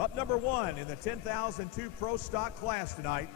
Up number 1 in the 10,002 Pro Stock class tonight,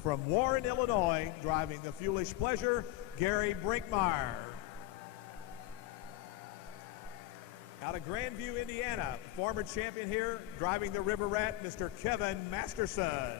from Warren, Illinois, driving the Foolish Pleasure, Gary Brinkmeyer. Out of Grandview, Indiana, former champion here, driving the River Rat, Mr. Kevin Masterson.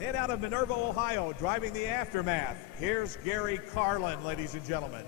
And out of Minerva, Ohio, driving the Aftermath, here's Gary Carlin, ladies and gentlemen.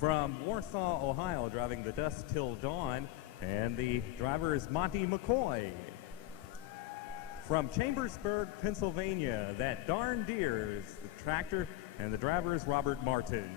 From Warsaw, Ohio, driving the Dusk Till Dawn, and the driver is Monty McCoy. From Chambersburg, Pennsylvania, that darn deer is the tractor, and the driver is Robert Martin.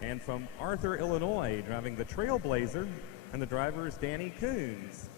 And from Arthur, Illinois, driving the Trailblazer, and the driver is Danny Coons.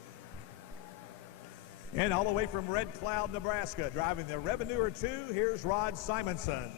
And all the way from Red Cloud, Nebraska, driving the Revenuer 2, here's Rod Simonson.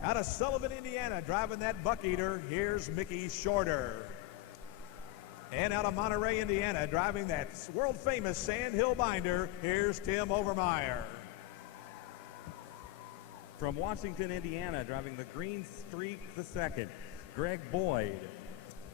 Out of Sullivan, Indiana, driving that Buck Eater, here's Mickey Shorter. And out of Monterey, Indiana, driving that world-famous Sand Hill Binder, here's Tim Overmeyer. From Washington, Indiana, driving the Green Streak II, Greg Boyd.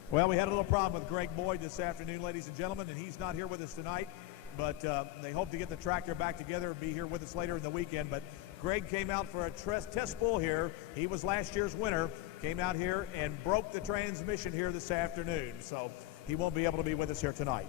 Well, we had a little problem with Greg Boyd this afternoon, ladies and gentlemen, and he's not here with us tonight. But they hope to get the tractor back together and be here with us later in the weekend. But Greg came out for a test pull here. He was last year's winner, came out here and broke the transmission here this afternoon. So he won't be able to be with us here tonight.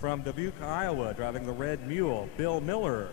From Dubuque, Iowa, driving the Red Mule, Bill Miller.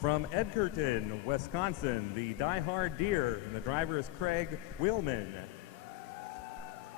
From Edgerton, Wisconsin, the Die Hard Deer, and the driver is Craig Wheelman.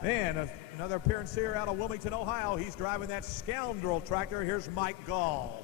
And another appearance here out of Wilmington, Ohio. He's driving that Scoundrel tractor. Here's Mike Gall.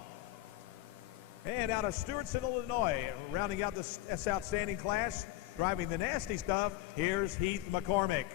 And out of Stewartson, Illinois, rounding out this outstanding class, driving the Nasty Stuff, here's Heath McCormick.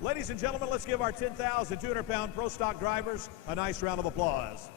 Ladies and gentlemen, let's give our 10,200-pound Pro Stock drivers a nice round of applause.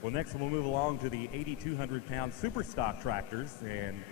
Well, next we'll move along to the 8,200-pound Super Stock tractors, and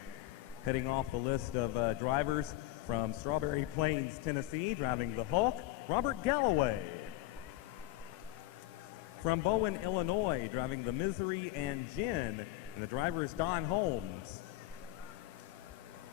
heading off the list of drivers from Strawberry Plains, Tennessee, driving the Hulk, Robert Galloway. From Bowen, Illinois, driving the Misery and Gin, and the driver is Don Holmes.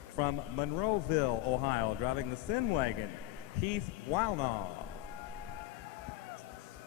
From Monroeville, Ohio, driving the Sin Wagon, Keith Wildnaw.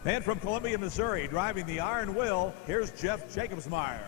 And from Columbia, Missouri, driving the Iron Will, here's Jeff Jacobsmeyer.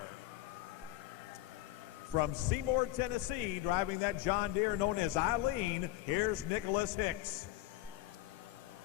From Seymour, Tennessee, driving that John Deere known as Eileen, here's Nicholas Hicks.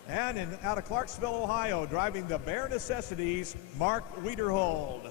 And out of Clarksville, Ohio, driving the Bare Necessities, Mark Wiederhold.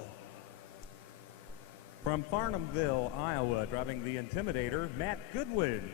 From Farnhamville, Iowa, driving the Intimidator, Matt Goodwin.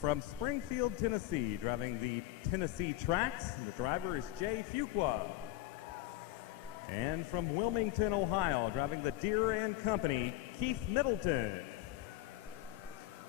From Springfield, Tennessee, driving the Tennessee Trax, the driver is Jay Fuqua. And from Wilmington, Ohio, driving the Deere and Company, Keith Middleton.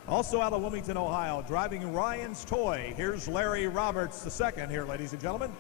Also out of Wilmington, Ohio, driving Ryan's Toy, here's Larry Roberts II here, ladies and gentlemen.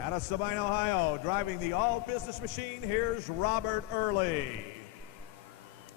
Out of Sabine, Ohio, driving the All Business Machine, here's Robert Early.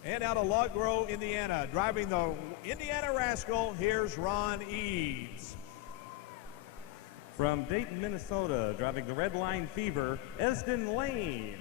And out of Log Grove, Indiana, driving the Indiana Rascal, here's Ron Eads. From Dayton, Minnesota, driving the Red Line Fever, Esden Lane.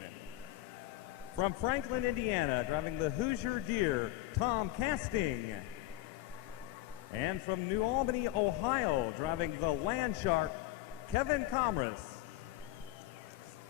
From Franklin, Indiana, driving the Hoosier Deer, Tom Casting. And from New Albany, Ohio, driving the Land Shark, Kevin Comras.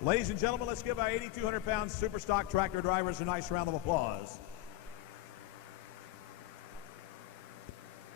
Ladies and gentlemen, let's give our 8,200-pound Super Stock tractor drivers a nice round of applause.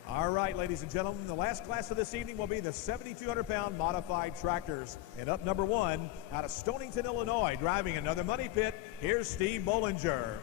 All right, ladies and gentlemen, the last class of this evening will be the 7,200-pound modified tractors. And up number 1, out of Stonington, Illinois, driving another money pit, here's Steve Bollinger.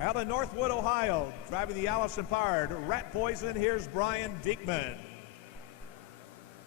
Out of Northwood, Ohio, driving the Allison-powered Rat Poison, here's Brian Diekman.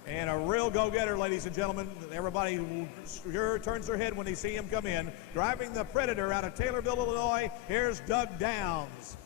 And a real go-getter, ladies and gentlemen. Everybody sure turns their head when they see him come in. Driving the Predator out of Taylorville, Illinois, here's Doug Downs.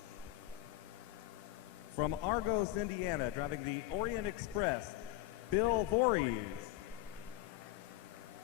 From Argos, Indiana, driving the Orient Express, Bill Voorhees.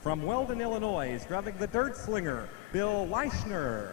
From Weldon, Illinois, driving the Dirt Slinger, Bill Leichner.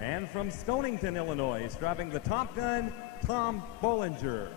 And from Stonington, Illinois, driving the Top Gun, Tom Bollinger.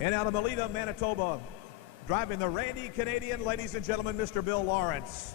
And out of Melita, Manitoba, driving the Randy Canadian, ladies and gentlemen, Mr. Bill Lawrence.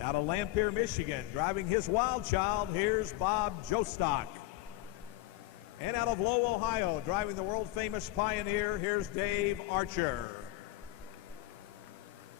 Out of Lampere, Michigan, driving his Wild Child, here's Bob Jostock. And out of Low, Ohio, driving the world-famous Pioneer, here's Dave Archer.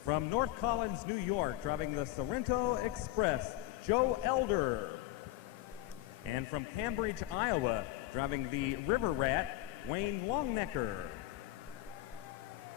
From North Collins, New York, driving the Sorrento Express, Joe Elder. And from Cambridge, Iowa, driving the River Rat, Wayne Longnecker.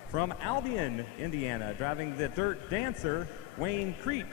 From Albion, Indiana, driving the Dirt Dancer, Wayne Creech.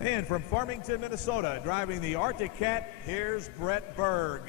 And from Farmington, Minnesota, driving the Arctic Cat, here's Brett Berg.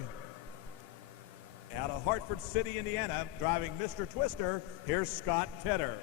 Out of Hartford City, Indiana, driving Mr. Twister, here's Scott Tedder.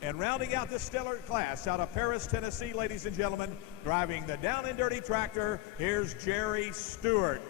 And rounding out this stellar class, out of Paris, Tennessee, ladies and gentlemen, driving the Down and Dirty Tractor, here's Jerry Stewart.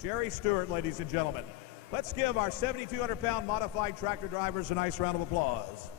Jerry Stewart, ladies and gentlemen. Let's give our 7,200-pound modified tractor drivers a nice round of applause.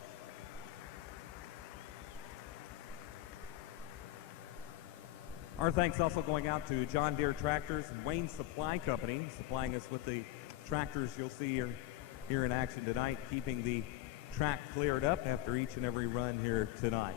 Our thanks also going out to John Deere Tractors and Wayne Supply Company, supplying us with the tractors you'll see here in action tonight, keeping the track cleared up after each and every run here tonight.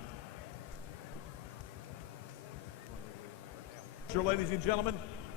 Sure, ladies and gentlemen,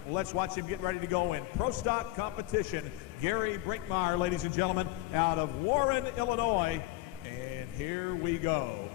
let's watch him get ready to go in Pro Stock competition. Gary Brinkmeyer, ladies and gentlemen, out of Warren, Illinois. And here we go.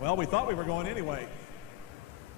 Well, we thought we were going anyway.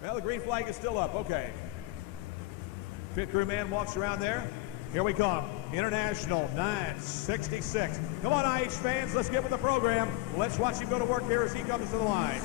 Well, the green flag is still up. Okay. Pit crew man walks around there. Here we come. International 966. Come on, IH fans, let's get with the program. Let's watch him go to work here as he comes to the line.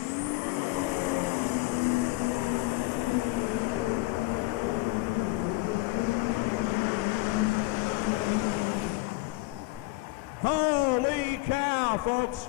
Holy cow, folks.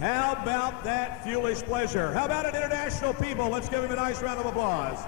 How about that fuelish pleasure? How about it, international people? Let's give him a nice round of applause.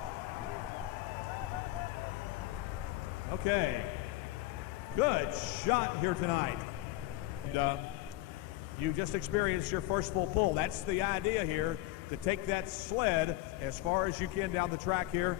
Okay, good shot here tonight. And, you just experienced your first full pull. That's the idea here, to take that sled as far as you can down the track here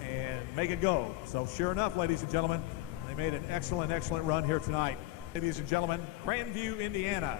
and make it go. So sure enough, ladies and gentlemen, they made an excellent, excellent run here tonight. Ladies and gentlemen, Grandview, Indiana,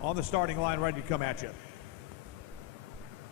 on the starting line, ready to come at you.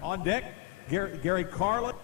On deck, Gary Carlin,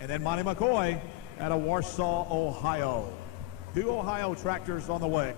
and then Monty McCoy out of Warsaw, Ohio. 2 Ohio tractors on the way.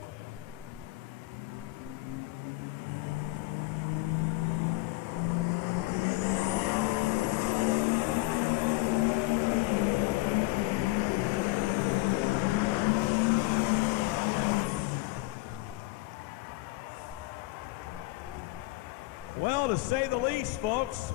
Well, to say the least, folks,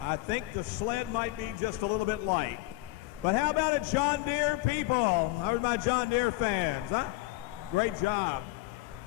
I think the sled might be just a little bit light. But how about it, John Deere people? How are my John Deere fans, huh? Great job.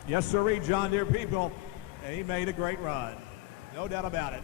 Yes, sirree, John Deere people. And he made a great run. No doubt about it.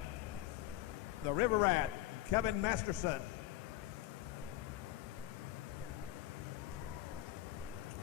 The River Rat, Kevin Masterson.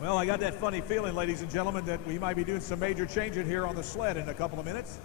Well, I got that funny feeling, ladies and gentlemen, that we might be doing some major changing here on the sled in a couple of minutes.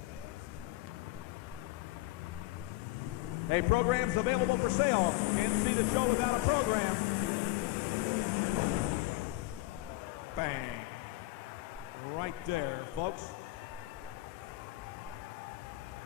Hey, programs available for sale. Can't see the show without a program. Bang. Right there, folks.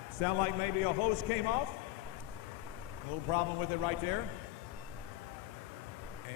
Sound like maybe a hose came off. A little problem with it right there.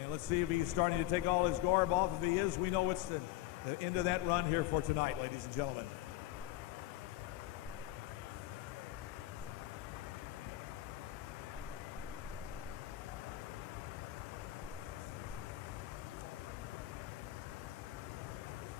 And let's see if he's starting to take all his garb off. If he is, we know it's the end of that run here for tonight, ladies and gentlemen.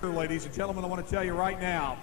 Ladies and gentlemen, I want to tell you right now,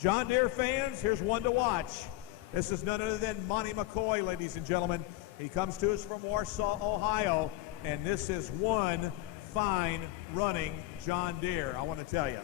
John Deere fans, here's one to watch. This is none other than Monty McCoy, ladies and gentlemen. He comes to us from Warsaw, Ohio, and this is one fine running John Deere, I want to tell you.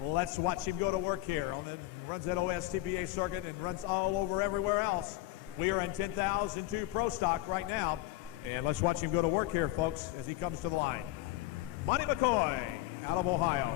Let's watch him go to work here. Runs that OSTPA circuit and runs all over everywhere else. We are in 10,002 Pro Stock right now, and let's watch him go to work here, folks, as he comes to the line. Monty McCoy, out of Ohio.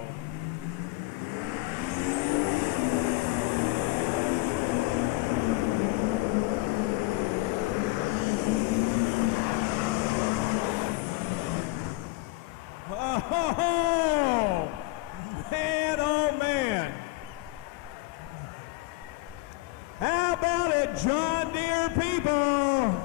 Louisville.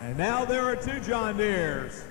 And now there are two John Deeres.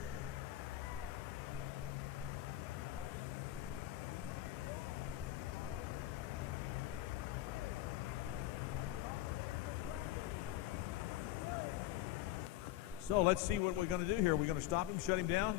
So let's see what we're going to do here. We're going to stop him, shut him down.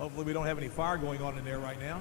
Hopefully we don't have any fire going on in there right now.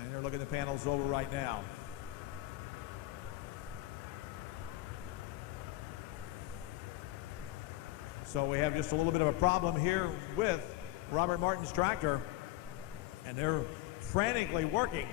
And they're looking the panels over right now. So we have just a little bit of a problem here with Robert Martin's tractor, and they're frantically working.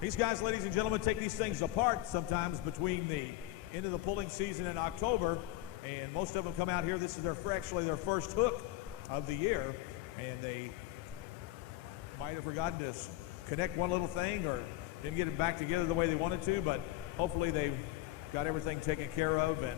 These guys, ladies and gentlemen, take these things apart sometimes between the end of the pulling season in October, and most of them come out here. This is actually their first hook of the year, and they might have forgotten to connect one little thing or didn't get it back together the way they wanted to, but hopefully they've got everything taken care of, and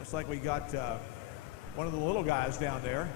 looks like we got one of the little guys down there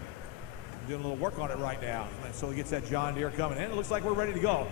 doing a little work on it right now. And so he gets that John Deere coming in. It looks like we're ready to go.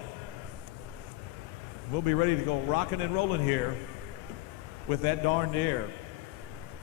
We'll be ready to go rocking and rolling here with that darn Deere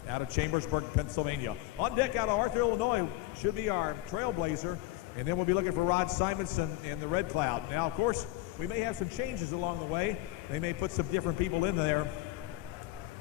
out of Chambersburg, Pennsylvania. On deck out of Arthur, Illinois should be our Trailblazer, and then we'll be looking for Rod Simonson in the Red Cloud. Now, of course, we may have some changes along the way. They may put some different people in there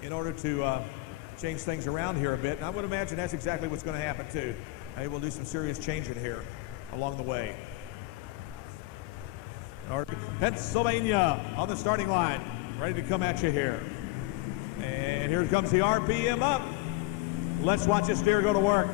in order to change things around here a bit. And I would imagine that's exactly what's going to happen too. Maybe we'll do some serious changing here along the way. Pennsylvania on the starting line, ready to come at you here. And here comes the RPM up. Let's watch this Deere go to work.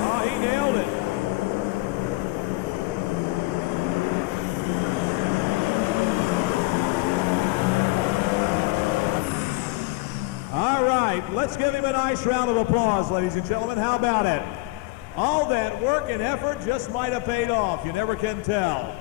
Oh, he nailed it. All right, let's give him a nice round of applause, ladies and gentlemen. How about it? All that work and effort just might have paid off. You never can tell.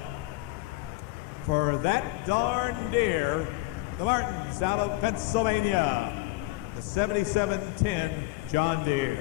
For that darn Deere, the Martins out of Pennsylvania, the 7710 John Deere.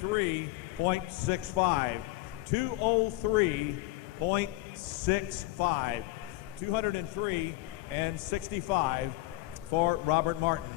3.65, 203.65, 203 and 65 for Robert Martin.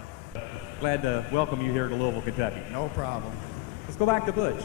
Glad to welcome you here to Louisville, Kentucky. No problem. Let's go back to Butch.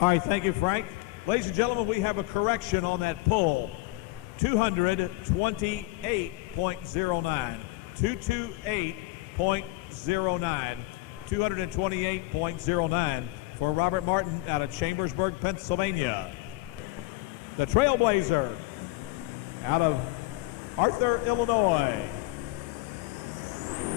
All right, thank you, Frank. Ladies and gentlemen, we have a correction on that pull. 228.09, 228.09, 228.09 for Robert Martin out of Chambersburg, Pennsylvania. The Trailblazer out of Arthur, Illinois.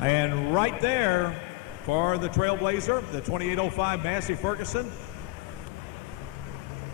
And right there for the Trailblazer, the 2805 Massey Ferguson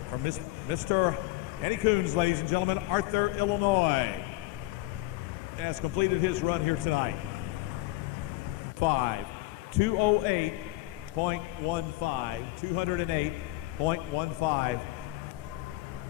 from Mr. Eddie Coons, ladies and gentlemen, Arthur, Illinois, has completed his run here tonight. 208.15, 208.15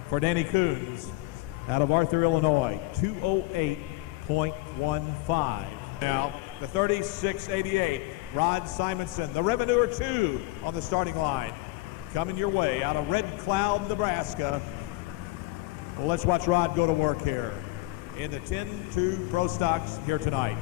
for Danny Coons out of Arthur, Illinois, 208.15. Now, the 3688, Rod Simonson, the Revenuer 2 on the starting line. Coming your way out of Red Cloud, Nebraska. Well, let's watch Rod go to work here in the 10-2 Pro Stocks here tonight.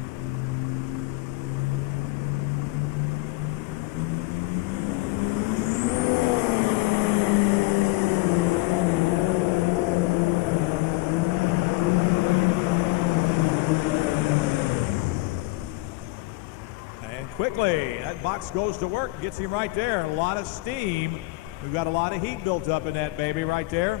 Quickly, that box goes to work, gets him right there. A lot of steam. We've got a lot of heat built up in that baby right there.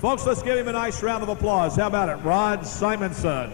Folks, let's give him a nice round of applause. How about it? Rod Simonson.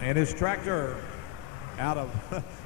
And his tractor out of,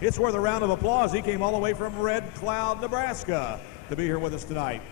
it's worth a round of applause. He came all the way from Red Cloud, Nebraska to be here with us tonight.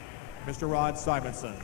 Mr. Rod Simonson.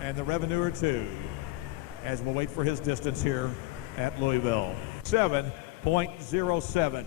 And the Revenuer 2, as we'll wait for his distance here at Louisville. 187.07.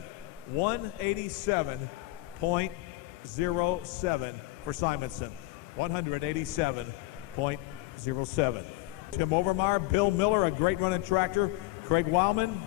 187.07 for Simonson. 187.07. Tim Overmeyer, Bill Miller, a great running tractor, Craig Wildman,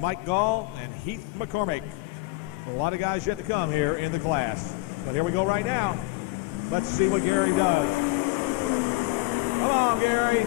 Mike Gall, and Heath McCormick. A lot of guys yet to come here in the class. But here we go right now. Let's see what Gary does. Come on, Gary.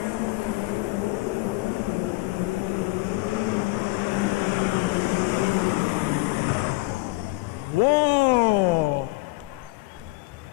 Whoa.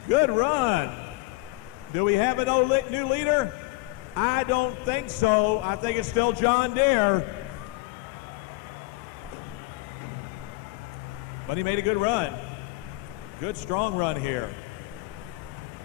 Good run. Do we have a new leader? I don't think so. I think it's still John Deere. But he made a good run. Good strong run here.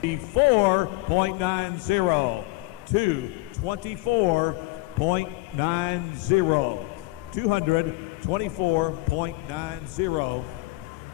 4.90 to 24.90. 224.90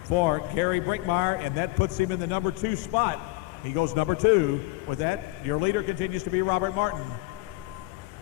for Gary Brinkmeyer, and that puts him in the number 2 spot. He goes number 2. With that, your leader continues to be Robert Martin.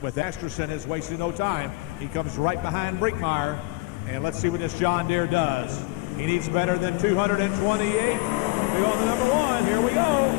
With Asterson has wasted no time. He comes right behind Brinkmeyer, and let's see what this John Deere does. He needs better than 228. We go on the number 1. Here we go.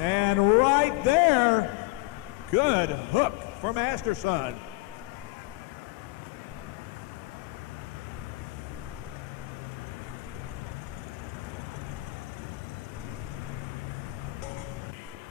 And right there, good hook from Asterson.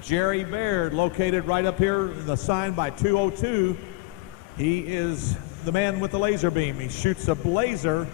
Jerry Baird, located right up here, the sign by 202. He is the man with the laser beam. He shoots a laser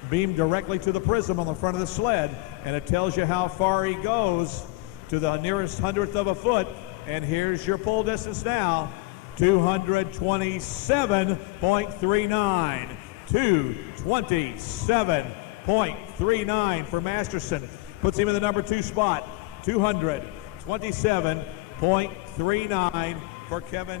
beam directly to the prism on the front of the sled, and it tells you how far he goes to the nearest 100th of a foot. And here's your pull distance now, 227.39. 227.39 for Masterson. Puts him in the number 2 spot. 227.39 for Kevin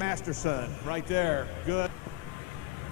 Masterson. Right there. Good.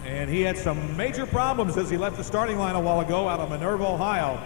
And he had some major problems as he left the starting line a while ago out of Minerva, Ohio.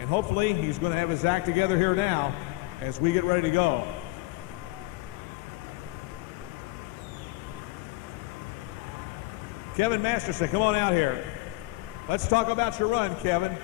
And hopefully he's going to have his act together here now as we get ready to go. Kevin Masterson, come on out here. Let's talk about your run, Kevin.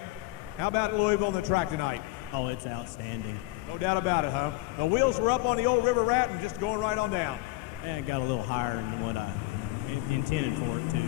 How about Louisville on the track tonight? Oh, it's outstanding. No doubt about it, huh? The wheels were up on the old river rat and just going right on down. Yeah, it got a little higher than what I intended for it to.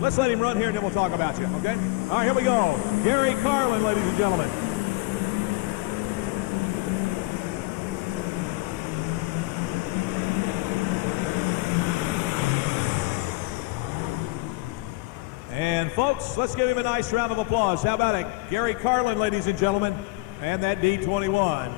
Let's let him run here and then we'll talk about you, okay? All right, here we go. Gary Carlin, ladies and gentlemen. And folks, let's give him a nice round of applause. How about it? Gary Carlin, ladies and gentlemen, and that D21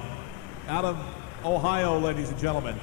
out of Ohio, ladies and gentlemen.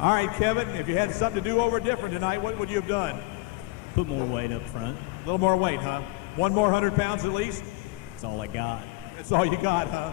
All right, Kevin, if you had something to do over different tonight, what would you have done? Put more weight up front. A little more weight, huh? One more 100 pounds at least? That's all I got. That's all you got, huh?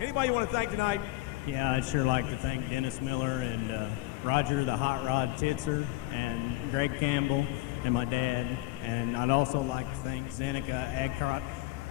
Anybody you want to thank tonight? Yeah, I'd sure like to thank Dennis Miller and Roger the Hot Rod Titzer and Greg Campbell and my dad. And I'd also like to thank Zeneca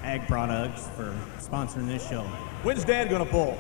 Ag Products for sponsoring this show. When's Dad going to pull?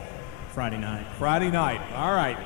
Friday night. Friday night. All right.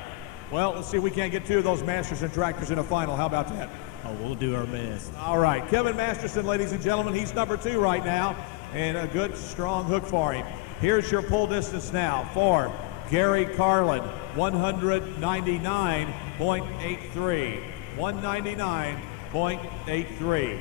Well, let's see if we can't get 2 of those Masterson tractors in a final. How about that? Oh, we'll do our best. All right. Kevin Masterson, ladies and gentlemen, he's number 2 right now, and a good, strong hook for him. Here's your pull distance now for Gary Carlin, 199.83. 199.83.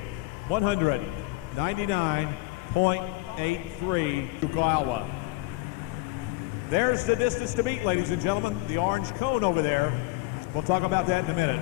199.83 to Iowa. There's the distance to beat, ladies and gentlemen. The orange cone over there. We'll talk about that in a minute.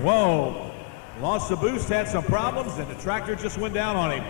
Whoa. Lost the boost, had some problems, and the tractor just went down on him.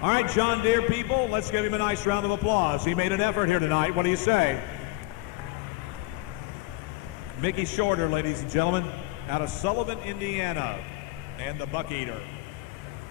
All right, John Deere people, let's give him a nice round of applause. He made an effort here tonight. What do you say? Mickey Shorter, ladies and gentlemen, out of Sullivan, Indiana, and the Buck Eater.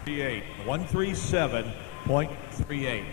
137.38.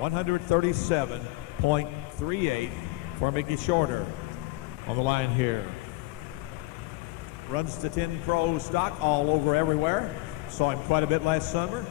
137.38 for Mickey Shorter. On the line here. Runs to 10 Pro stock all over everywhere. Saw him quite a bit last summer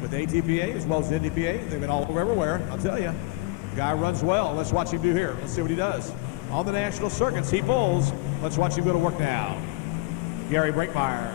with ATPA as well as NDPA. They've been all over everywhere, I'll tell you. Guy runs well. Let's watch him do here. Let's see what he does. On the national circuits, he pulls. Let's watch him go to work now. Gary Brinkmeyer.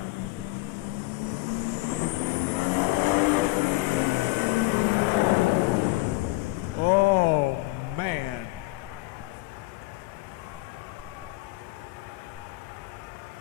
Oh, man.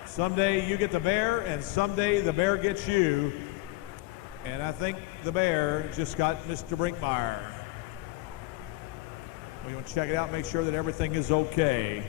Someday you get the bear, and someday the bear gets you. And I think the bear just got Mr. Brinkmeyer. We want to check it out, make sure that everything is okay.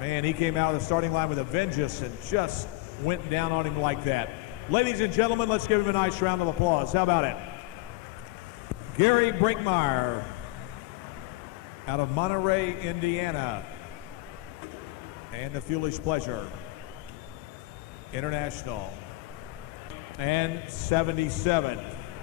Man, he came out of the starting line with a vengeance and just went down on him like that. Ladies and gentlemen, let's give him a nice round of applause. How about it? Gary Brinkmeyer out of Monterey, Indiana. And the Foolish Pleasure International. And 77.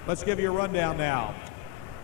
Let's give you a rundown now.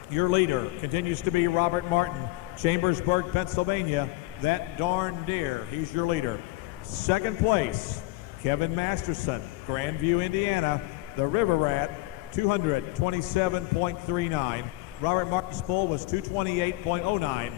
Your leader continues to be Robert Martin, Chambersburg, Pennsylvania. That darn deer, he's your leader. Second place, Kevin Masterson, Grandview, Indiana. The River Rat, 227.39. Robert Martin's bull was 228.09.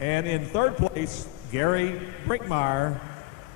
And in third place, Gary Brinkmeyer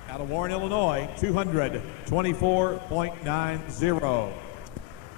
out of Warren, Illinois, 224.90.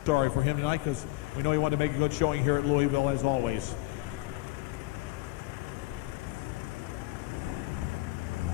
Sorry for him tonight because we know he wanted to make a good showing here at Louisville as always.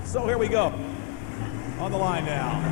So here we go. On the line now.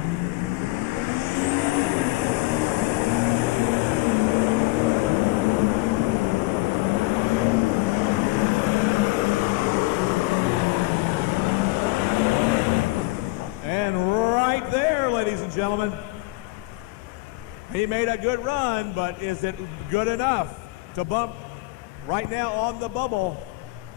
And right there, ladies and gentlemen, he made a good run, but is it good enough to bump right now on the bubble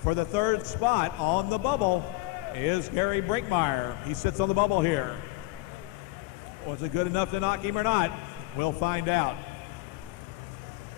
for the third spot? On the bubble is Gary Brinkmeyer. He sits on the bubble here. Was it good enough to knock him or not? We'll find out.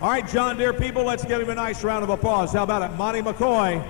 All right, John Deere people, let's give him a nice round of applause. How about it? Monty McCoy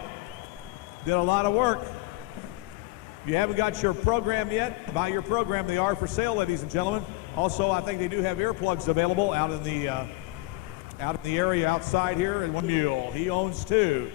did a lot of work. If you haven't got your program yet, buy your program. They are for sale, ladies and gentlemen. Also, I think they do have earplugs available out in the area outside here. And one mule, he owns two.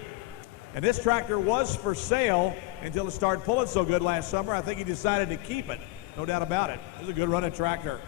And this tractor was for sale until it started pulling so good last summer. I think he decided to keep it, no doubt about it. It was a good running tractor.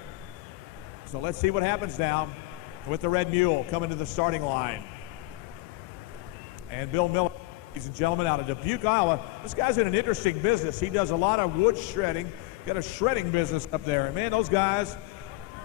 So let's see what happens now with the red mule coming to the starting line. And Bill Miller, ladies and gentlemen, out of Dubuque, Iowa. This guy's in an interesting business. He does a lot of wood shredding. Got a shredding business up there. And man, those guys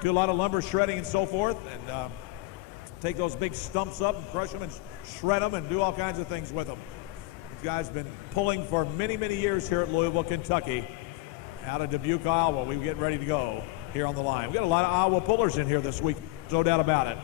do a lot of lumber shredding and so forth, and take those big stumps up and crush them and shred them and do all kinds of things with them. This guy's been pulling for many, many years here at Louisville, Kentucky. Out of Dubuque, Iowa. We get ready to go here on the line. We've got a lot of Iowa pullers in here this week, no doubt about it.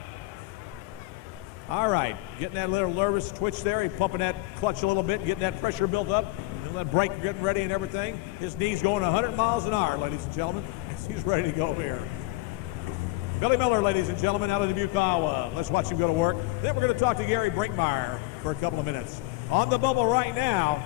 All right, getting that little nervous twitch there. He's pumping that clutch a little bit, getting that pressure built up, and that brake getting ready and everything. His knee's going 100 miles an hour, ladies and gentlemen. He's ready to go here. Billy Miller, ladies and gentlemen, out of Dubuque, Iowa. Let's watch him go to work. Then we're going to talk to Gary Brinkmeyer for a couple of minutes. On the bubble right now,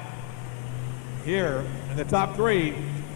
here in the top three,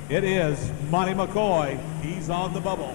it is Monty McCoy. He's on the bubble.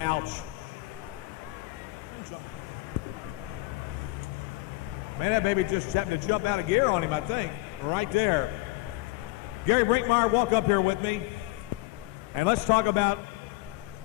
Ouch. Man, that baby just happened to jump out of gear on him, I think. Right there. Gary Brinkmeyer, walk up here with me. And let's talk about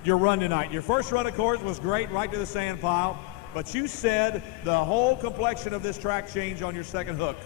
your run tonight. Your first run, of course, was great, right to the sand pile. But you said the whole complexion of this track changed on your second hook.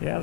Yeah,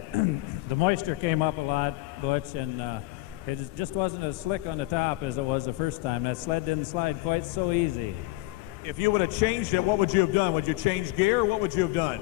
the moisture came up a lot, Butch, and it just wasn't as slick on the top as it was the first time. That sled didn't slide quite so easy. If you would have changed it, what would you have done? Would you change gear, or what would you have done?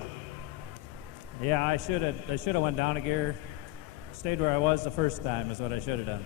Yeah, I should have went down a gear. Stayed where I was the first time is what I should have done.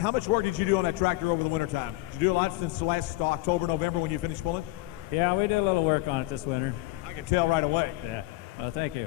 How much work did you do on that tractor over the wintertime? Did you do a lot since the last October, November when you finished pulling? Yeah, we did a little work on it this winter. I can tell right away. Yeah, well, thank you.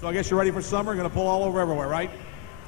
So I guess you're ready for summer. Going to pull all over everywhere, right?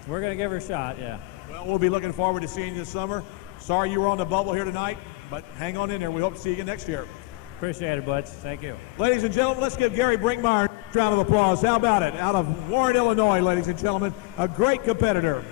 We're going to give her a shot, yeah. Well, we'll be looking forward to seeing you this summer. Sorry you were on the bubble here tonight, but hang on in there. We hope to see you again next year. Appreciate it, Butch. Thank you. Ladies and gentlemen, let's give Gary Brinkmeyer a round of applause. How about it? Out of Warren, Illinois, ladies and gentlemen, a great competitor.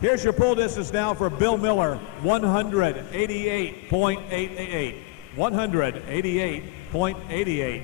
Here's your pull distance now for Bill Miller, 188.888. 188.88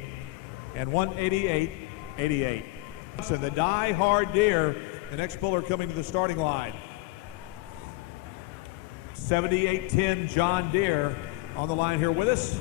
and 188.88. So the die-hard deer, the next puller coming to the starting line. 7810 John Deere on the line here with us.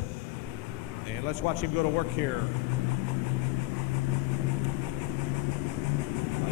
And let's watch him go to work here.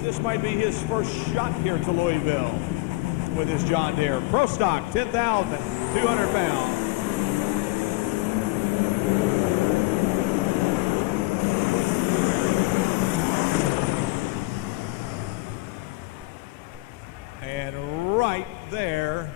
This might be his first shot here to Louisville with his John Deere. Pro stock, 10,200 pounds. And right there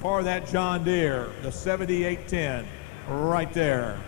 for that John Deere, the 7810, right there.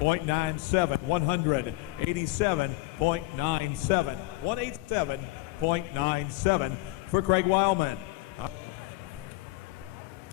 .97, 187.97, 187.97 for Craig Wildman.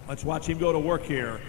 Let's watch him go to work here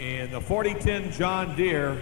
in the 4010 John Deere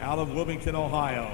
out of Wilmington, Ohio.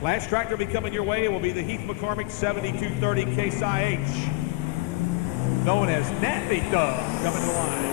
Last tractor be coming your way will be the Heath McCormick 7230 Case IH, known as Natty Dub, coming to the line.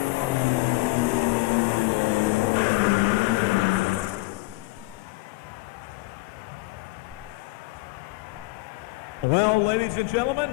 Well, ladies and gentlemen,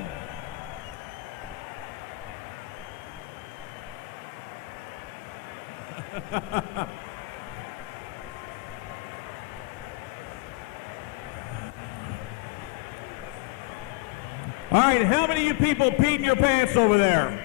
all right, how many of you people peed in your pants over there?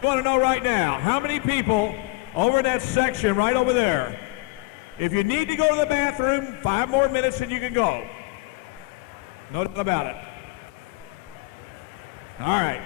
I want to know right now, how many people over in that section right over there? If you need to go to the bathroom, 5 more minutes and you can go. No doubt about it. All right.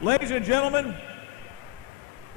Ladies and gentlemen,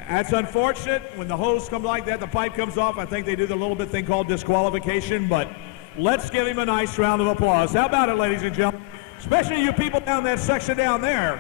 that's unfortunate. When the hose comes like that, the pipe comes off. I think they do the little bit thing called disqualification, but let's give him a nice round of applause. How about it, ladies and gentlemen? Especially you people down that section down there.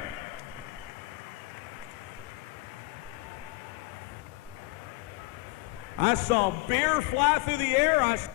I saw beer fly through the air. I saw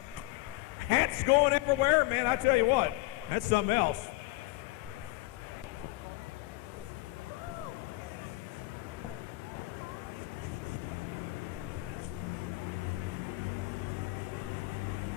hats going everywhere. Man, I tell you what, that's something else.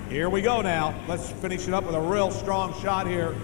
Here we go now. Let's finish it up with a real strong shot here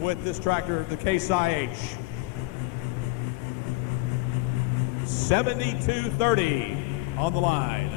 with this tractor, the Case IH. 7230 on the line.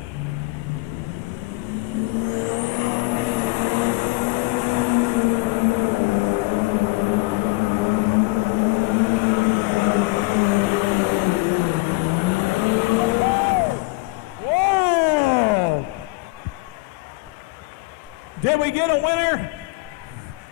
Did we get a winner?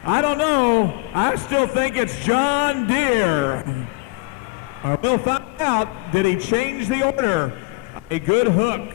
I don't know. I still think it's John Deere. We'll find out. Did he change the order? A good hook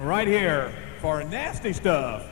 right here for nasty stuff.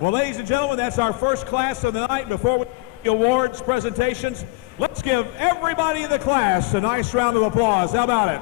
Well, ladies and gentlemen, that's our first class of the night. Before we do the awards presentations, let's give everybody in the class a nice round of applause. How about it?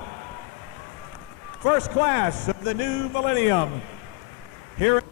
First class of the new millennium. Here,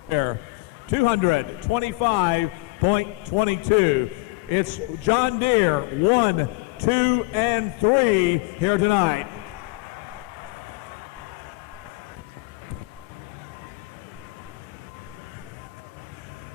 225.22. It's John Deere 1, 2, and 3 here tonight.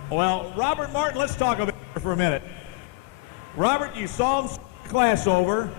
Well, Robert Martin, let's talk about it for a minute. Robert, you saw him class over.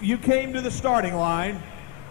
You came to the starting line.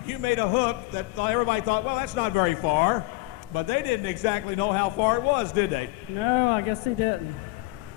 You made a hook that everybody thought, well, that's not very far. But they didn't exactly know how far it was, did they? No, I guess they didn't.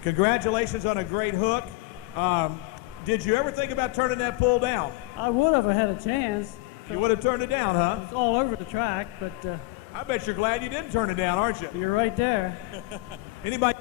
Congratulations on a great hook. Did you ever think about turning that pull down? I would have had a chance. You would have turned it down, huh? It's all over the track, but... I bet you're glad you didn't turn it down, aren't you? You're right there. Anybody?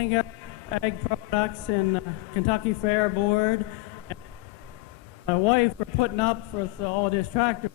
Ag Products and Kentucky Fair Board. And my wife for putting up with all this tractor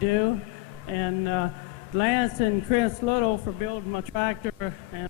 do, and Lance and Chris Little for building my tractor and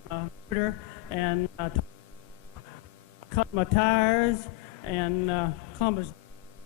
cut my tires and Columbus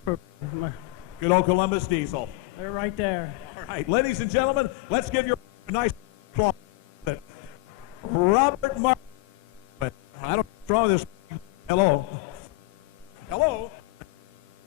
for my, Good old Columbus Diesel. they're right there. All right, ladies and gentlemen, let's give you a nice applause. Robert Martin. I don't know what's wrong with this. Hello. Hello.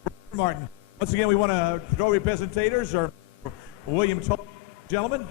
Robert Martin. Once again, we want to trophy presentators are William Toll, gentlemen,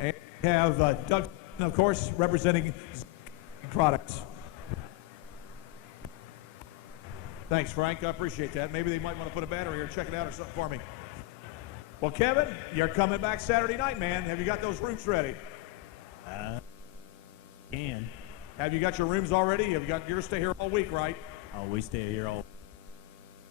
and we have Doug, of course, representing products. Thanks, Frank. I appreciate that. Maybe they might want to put a battery here, check it out or something for me. Well, Kevin, you're coming back Saturday night, man. Have you got those rooms ready? Can. Have you got your rooms already? You're going to stay here all week, right? Oh, we stay here all.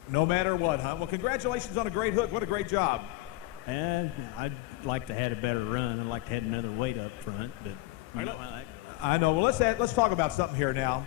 No matter what, huh? Well, congratulations on a great hook. What a great job. And I'd like to have a better run. I'd like to have another weight up front, but you know, I know. Well, let's talk about something here now.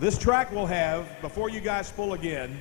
This track will have, before you guys pull again,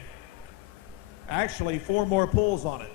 actually 4 more pulls on it.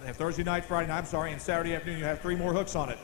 They have Thursday night, Friday night, and Saturday afternoon you have 3 more hooks on it.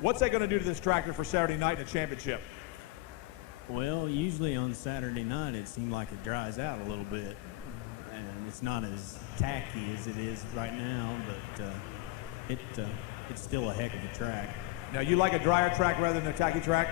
What's that going to do to this tractor for Saturday night in the championship? well, usually on Saturday night it seems like it dries out a little bit, and it's not as tacky as it is right now, but it's still a heck of a track. Now, you like a drier track rather than a tacky track?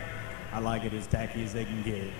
I like it as tacky as they can get it.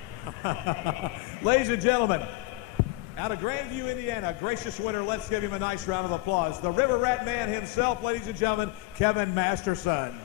Ladies and gentlemen, out of Grandview, Indiana, gracious winner, let's give him a nice round of applause. The River Rat Man himself, ladies and gentlemen, Kevin Masterson.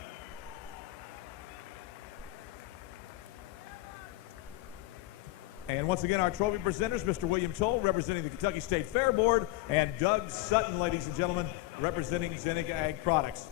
And once again, our trophy presenters, Mr. William Toll, representing the Kentucky State Fair Board, and Doug Sutton, ladies and gentlemen, representing Zenica Ag Products.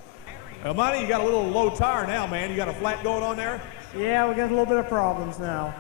Monty, you got a little low tire now, man. You got a flat going on there? Yeah, we got a little bit of problems now.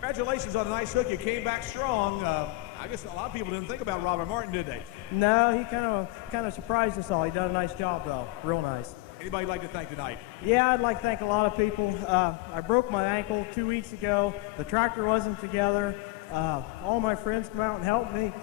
Congratulations on a nice hook. You came back strong. I guess a lot of people didn't think about Robert Martin, did they? No, he kind of surprised us all. He done a nice job, though. Real nice. Anybody you'd like to thank tonight? Yeah, I'd like to thank a lot of people. I broke my ankle 2 weeks ago. The tractor wasn't together. All my friends come out and helped me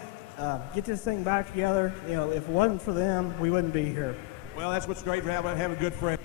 get this thing back together. You know, if it wasn't for them, we wouldn't be here. Well, that's what's great for having a good friend.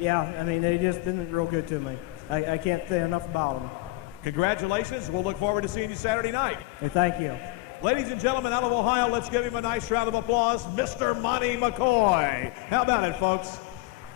Yeah, I mean, they just been real good to me. I can't say enough about them. Congratulations. We'll look forward to seeing you Saturday night. Hey, thank you. Ladies and gentlemen, out of Ohio, let's give him a nice round of applause, Mr. Monty McCoy. How about it, folks?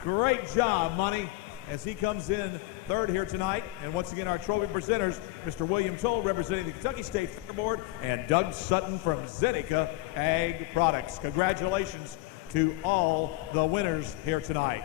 Great job, Monty, as he comes in third here tonight. And once again, our trophy presenters, Mr. William Toll, representing the Kentucky State Fair Board, and Doug Sutton from Zenica Ag Products. Congratulations to all the winners here tonight.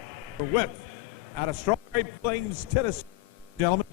With, out of Strawberry Plains, Tennessee, gentlemen,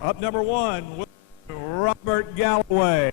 up number 1 with Robert Galloway.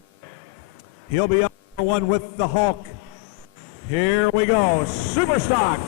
He'll be up number 1 with the Hulk. Here we go, Super Stock.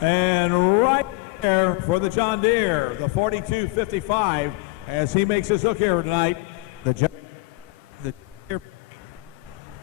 And right there for the John Deere, the 4255, as he makes his hook here tonight. The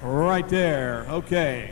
right there, okay.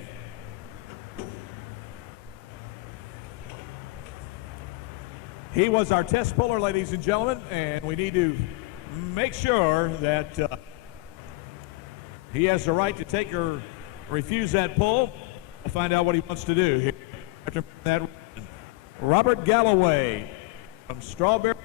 He was our test puller, ladies and gentlemen, and we need to make sure that he has the right to take or refuse that pull. We'll find out what he wants to do here. After that, Robert Galloway from Strawberry,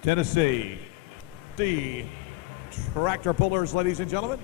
Tennessee. The tractor pullers, ladies and gentlemen.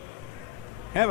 Had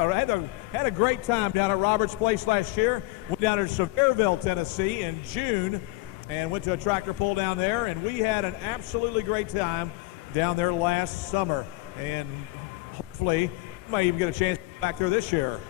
a great time down at Robert's Place last year. Went down to Sevierville, Tennessee in June and went to a tractor pull down there, and we had an absolutely great time down there last summer. And hopefully, we might even get a chance to go back there this year.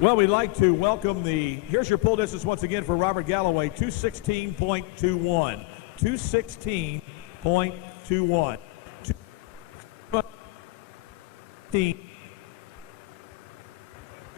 Well, we'd like to welcome here's your pull distance once again for Robert Galloway, 216.21. 216.21.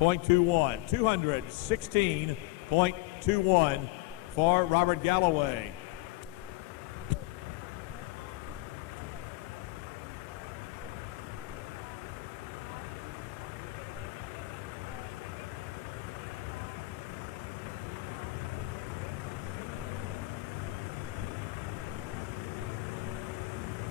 216.21 for Robert Galloway.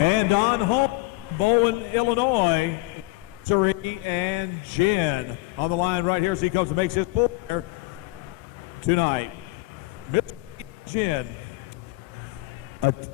And Don Holt, Bowen, Illinois, Suri and Jen on the line right here as he comes and makes his pull here tonight. Mr. Jen.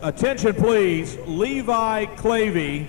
Attention please, Levi Clavey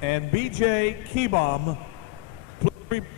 and BJ Keebum,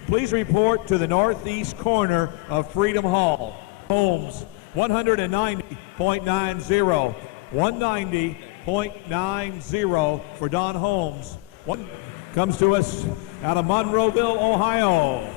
please report to the northeast corner of Freedom Hall. Holmes, 190.90, 190.90 for Don Holmes. One comes to us out of Monroeville, Ohio,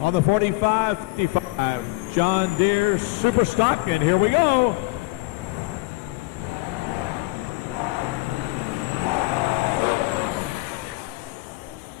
on the 45-55 John Deere Super Stock, and here we go.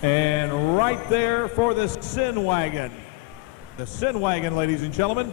And right there for the Sin Wagon. The Sin Wagon, ladies and gentlemen.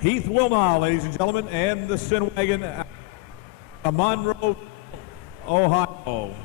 Heath Wilmau, ladies and gentlemen, and the Sin Wagon, Monroe, Ohio.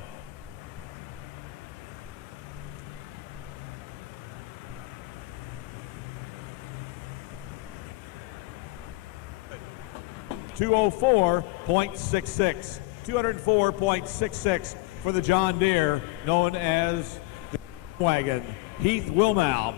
$204.66. 204.66 for the John Deere, known as the Wagon. Heath Wilmau.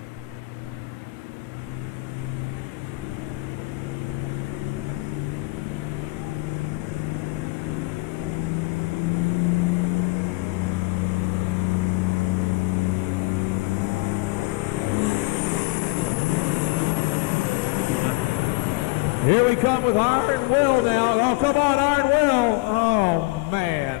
Here we come with Iron Will now. Oh, come on, Iron Will. Oh, man.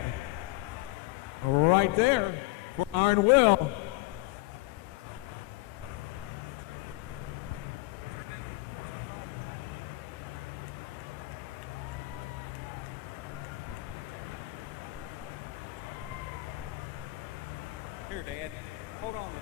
Right there for Iron Will. Here, Dad. Hold on to that.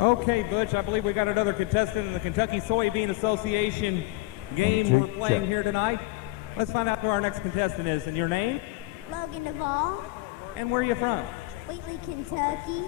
Okay, Butch, I believe we got another contestant in the Kentucky Soybean Association game we're playing here tonight. Let's find out who our next contestant is. And your name? Logan Duvall, And where are you from? Wheatley, Kentucky.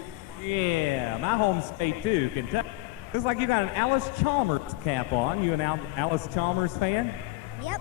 Yeah, my home state too, Kentucky. Looks like you got an Alice Chalmers cap on. You an Alice Chalmers fan? Yep.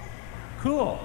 Cool.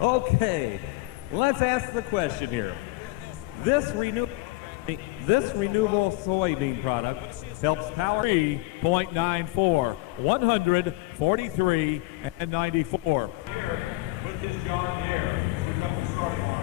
Okay, let's ask the question here. This renewable soybean product helps power 3.94, 143 and 94. Here with his John Deere. We come to the starting line.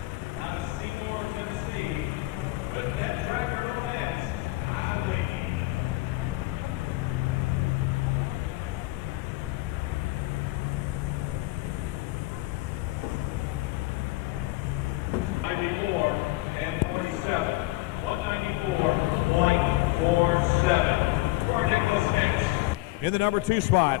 In the number 2 spot,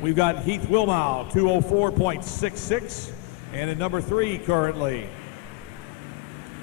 we've got Heath Wilmau, 204.66. And in number 3 currently,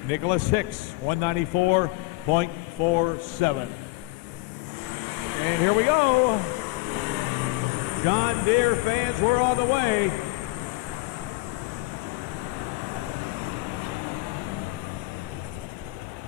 Nicholas Hicks, 194.47. And here we go. John Deere fans, we're on the way.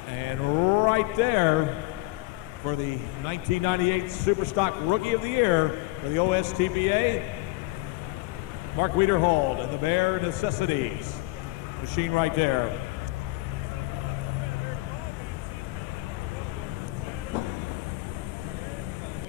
And right there, for the 1998 Superstock Rookie of the Year for the OSTBA, Mark Wiederhold and the Bear Necessities machine right there.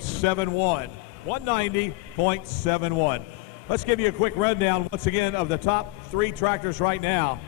.71, 190.71. Let's give you a quick rundown once again of the top 3 tractors right now.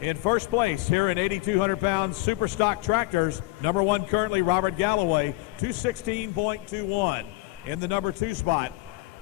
In first place here in 8,200-pound super stock tractors, number 1 currently Robert Galloway, 216.21. In the number 2 spot,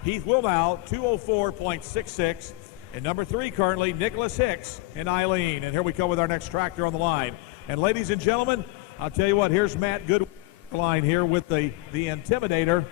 Heath Wilmau, 204.66. And number 3 currently Nicholas Hicks and Eileen. And here we go with our next tractor on the line. And ladies and gentlemen, I'll tell you what, here's Matt Goodwin line here with the Intimidator.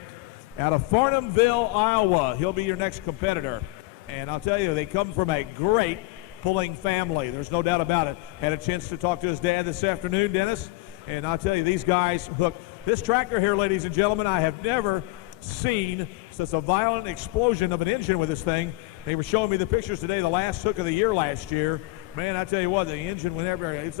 out of Farnhamville, Iowa. He'll be your next competitor. And I'll tell you, they come from a great pulling family. There's no doubt about it. Had a chance to talk to his dad this afternoon, Dennis, and I'll tell you, these guys hook. This tractor here, ladies and gentlemen, I have never seen such a violent explosion of an engine with this thing. They were showing me the pictures today, the last hook of the year last year. Man, I tell you what, the engine, whenever, it's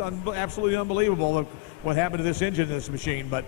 absolutely unbelievable what happened to this engine in this machine. But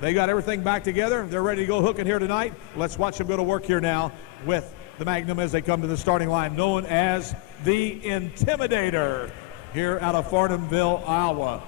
they got everything back together. They're ready to go hooking here tonight. Let's watch them go to work here now with the Magnum as they come to the starting line, known as the Intimidator here out of Farnhamville, Iowa.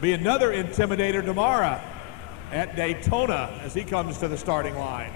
Be another Intimidator tomorrow at Daytona as he comes to the starting line.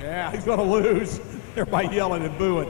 Yeah, he's going to lose. Everybody yelling and booing.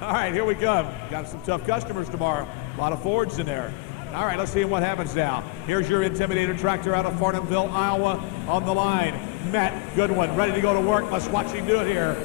All right, here we come. Got some tough customers tomorrow. A lot of Fords in there. All right, let's see what happens now. Here's your Intimidator tractor out of Farnhamville, Iowa on the line. Matt Goodwin, ready to go to work. Let's watch him do it here.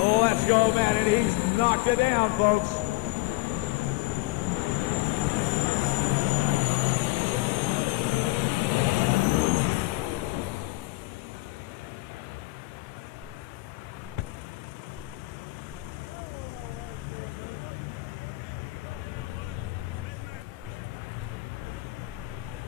Oh, let's go, Matt, and he's knocked it down, folks.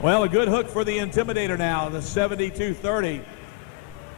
Well, a good hook for the Intimidator now, the 7230.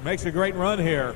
Makes a great run here.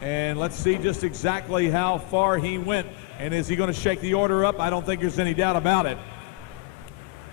And let's see just exactly how far he went. And is he going to shake the order up? I don't think there's any doubt about it.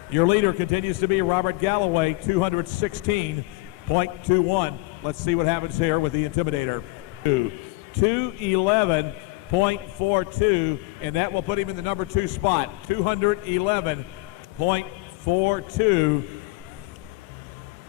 Your leader continues to be Robert Galloway, 216.21. Let's see what happens here with the Intimidator. 211.42, and that will put him in the number 2 spot. 211.42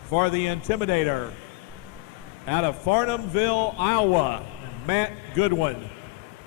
for the Intimidator. Out of Farnhamville, Iowa, Matt Goodwin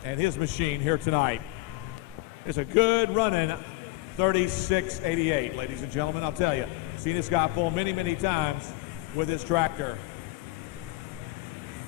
and his machine here tonight. It's a good running 3688, ladies and gentlemen. I'll tell you, seen this guy pull many, many times with his tractor.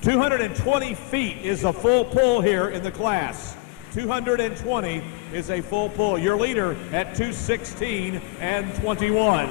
220 feet is a full pull here in the class. 220 is a full pull. Your leader at 216 and 21.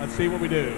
Let's see what we do.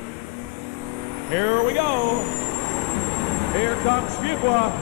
Here we go. Here comes Fuqua.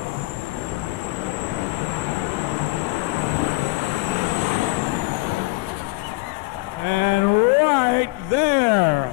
And right there.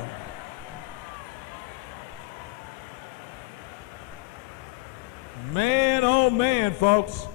Man, oh man, folks.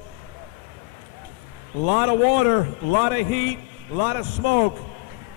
A lot of water, a lot of heat, a lot of smoke.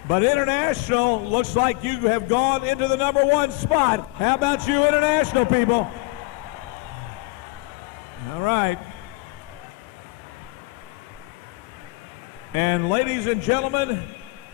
But International looks like you have gone into the number 1 spot. How about you, International people? All right. And ladies and gentlemen,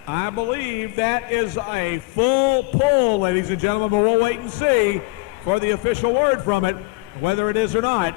I believe that is a full pull, ladies and gentlemen, but we'll wait and see for the official word from it, whether it is or not.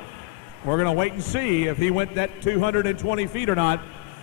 We're going to wait and see if he went that 220 feet or not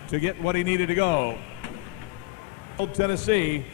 to get what he needed to go. Tennessee,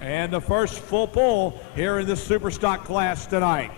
and the first full pull here in this super stock class tonight.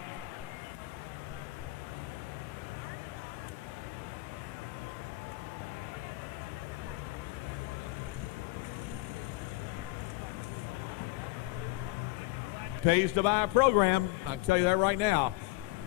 Pays to buy a program, I can tell you that right now.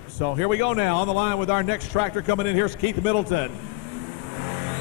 So here we go now on the line with our next tractor coming in. Here's Keith Middleton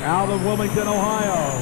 out of Wilmington, Ohio.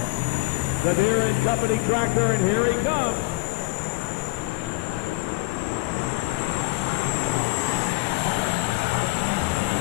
The Deere and Company tractor, and here he comes.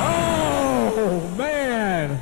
Oh, man.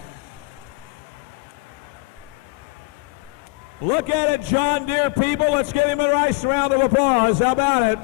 Look at it, John Deere people. Let's give him a nice round of applause. How about it?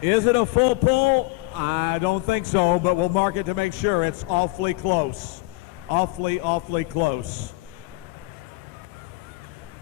Is it a full pull? I don't think so, but we'll mark it to make sure. It's awfully close. Awfully, awfully close.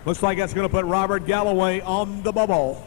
Looks like that's going to put Robert Galloway on the bubble.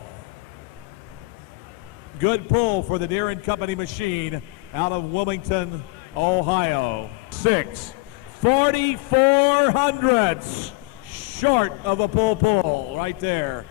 Good pull for the Deere and Company machine out of Wilmington, Ohio. 44/100ths short of a pull right there.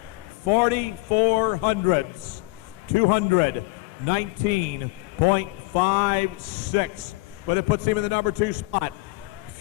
44/100ths. 219.56, but it puts him in the number 2 spot.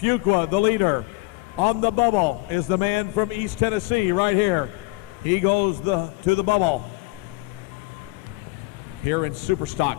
Fuqua, the leader, On the bubble is the man from East Tennessee right here. He goes to the bubble here in Super Stock.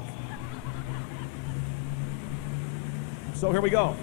So here we go.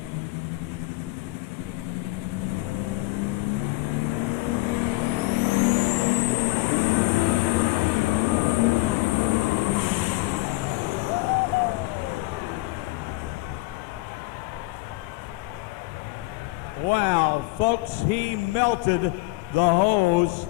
Wow, folks, he melted the hose,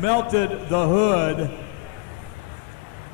melted the hood,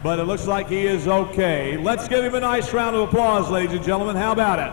but it looks like he is okay. Let's give him a nice round of applause, ladies and gentlemen. How about it?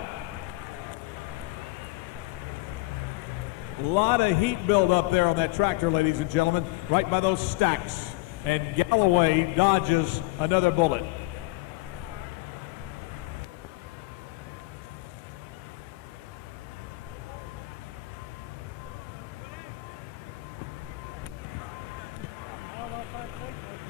A lot of heat build up there on that tractor, ladies and gentlemen, right by those stacks. And Galloway dodges another bullet.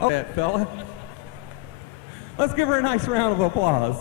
Oh, that fella. Let's give her a nice round of applause.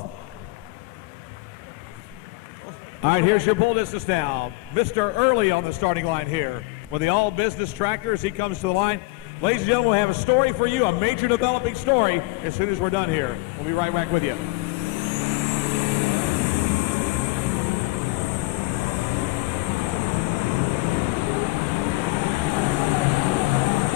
All right, here's your bull distance now. Mr. Early on the starting line here. With the all-business tractor as he comes to the line. Ladies and gentlemen, we'll have a story for you, a major developing story, as soon as we're done here. We'll be right back with you.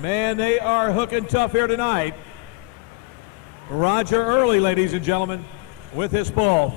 Man, they are hooking tough here tonight. Roger Early, ladies and gentlemen, with his bull.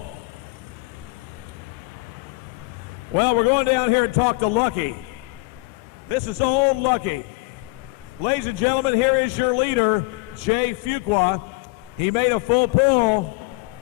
Well, we're going down here and talk to Lucky. This is old Lucky. Ladies and gentlemen, here is your leader, Jay Fuqua. He made a full pull,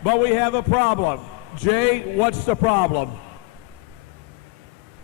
but we have a problem. Jay, what's the problem?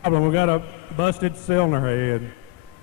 We got a busted cylinder head.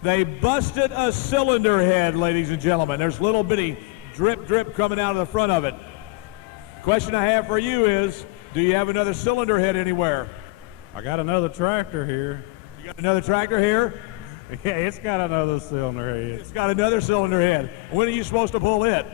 They busted a cylinder head, ladies and gentlemen. There's little bitty drip coming out of the front of it. Question I have for you is, do you have another cylinder head anywhere? I got another tractor here. You got another tractor here? Yeah, it's got another cylinder head. It's got another cylinder head. When are you supposed to pull it?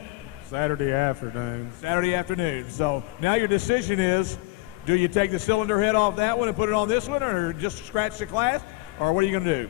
Saturday afternoon. Saturday afternoon. So now your decision is, do you take the cylinder head off that one and put it on this one, or just scratch the class, or what are you going to do?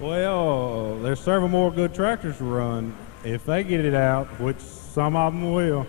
Well, there's several more good tractors to run. If they get it out, which some of them will,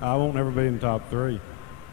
I won't ever be in the top 3.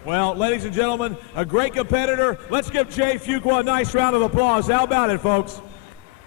Well, ladies and gentlemen, a great competitor. Let's give Jay Fuqua a nice round of applause. How about it, folks?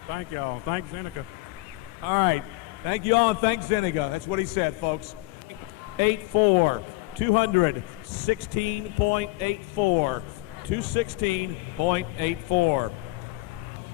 Thank y'all. Thanks, Zeneca. All right. Thank you all, and thanks, Zeneca. That's what he said, folks. 8-4, 216.84, 216.84.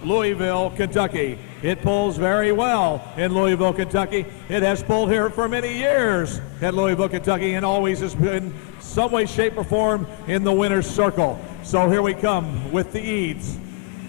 Louisville, Kentucky. It pulls very well in Louisville, Kentucky. It has pulled here for many years at Louisville, Kentucky, and always has been some way, shape, or form in the winner's circle. So here we come with the Eads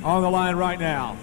on the line right now.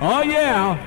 Oh, yeah.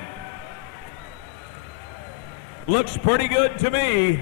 Looks pretty good to me.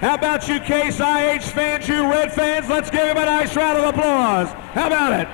How about you Case IH fans, you Red fans? Let's give him a nice round of applause. How about it?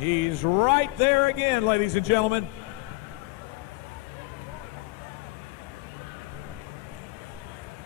He's right there again, ladies and gentlemen.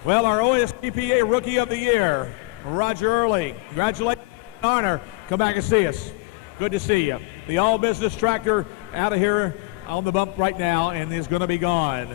Well, our OSPPA Rookie of the Year, Roger Early. Congratulations, honor. Come back and see us. Good to see you. The all-business tractor out of here on the bump right now and is going to be gone.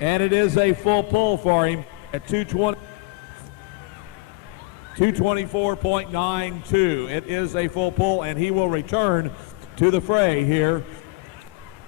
And it is a full pull for him at 224.92. It is a full pull, and he will return to the fray here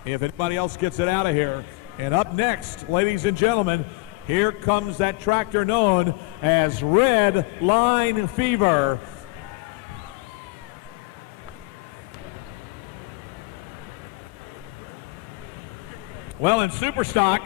if anybody else gets it out of here. And up next, ladies and gentlemen, here comes that tractor known as Red Line Fever. Well, in Super Stock,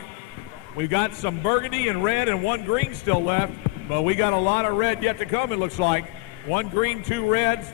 we've got some burgundy and red and one green still left, but we got a lot of red yet to come, it looks like. One green, two reds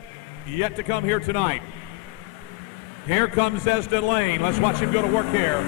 yet to come here tonight. Here comes Esden Lane. Let's watch him go to work here.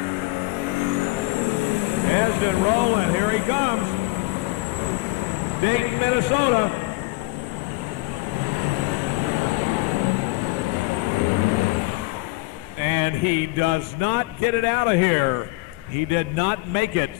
Esden rolling. Here he comes. Dayton, Minnesota. And he does not get it out of here. He did not make it.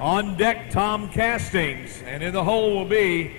On deck, Tom Castings, and in the hole will be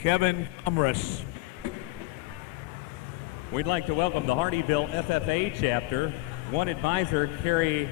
Kevin Comress. We'd like to welcome the Hardyville FFA chapter. One advisor, Kerry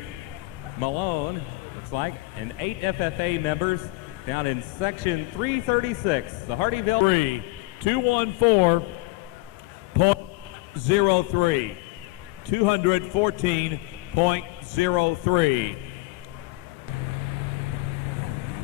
Malone, looks like, and 8 FFA members down in section 336. The Hardyville 214.03. 214.03.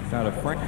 It's out of Frank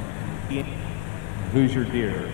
Hoosier Deer.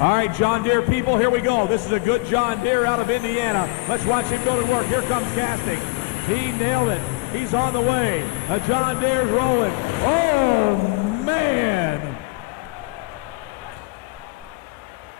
All right, John Deere people, here we go. This is a good John Deere out of Indiana. Let's watch him go to work. Here comes Casting. He nailed it. He's on the way. A John Deere's rolling. Oh, man.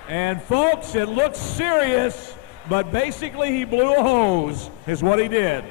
And folks, it looks serious, but basically he blew a hose is what he did.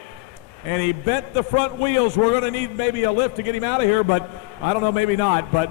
And he bent the front wheels. We're going to need maybe a lift to get him out of here, but I don't know, maybe not. But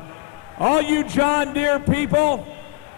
all you John Deere people,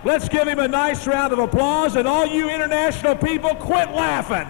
let's give him a nice round of applause, and all you international people, quit laughing.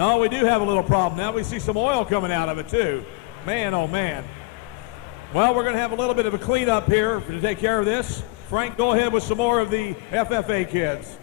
Oh, we do have a little problem now. We see some oil coming out of it, too. Man, oh, man. Well, we're going to have a little bit of a cleanup here to take care of this. Frank, go ahead with some more of the FFA kids.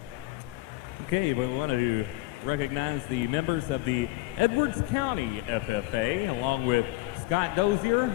Okay, we want to recognize the members of the Edwards County FFA, along with Scott Dozier.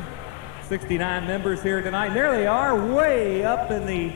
69 members here tonight. And there they are, way up in the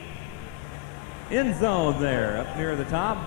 end zone there, up near the top.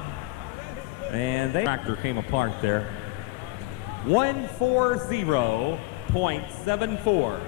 And the tractor came apart there. 140.74.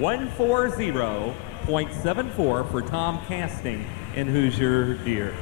140.74 for Tom Casting in Hoosier Deer.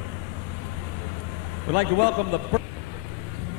We'd like to welcome the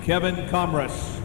Kevin Comress.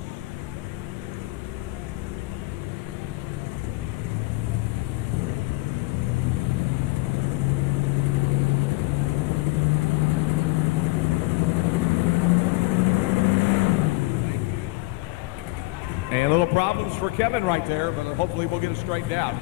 And little problems for Kevin right there, but hopefully we'll get it straightened out.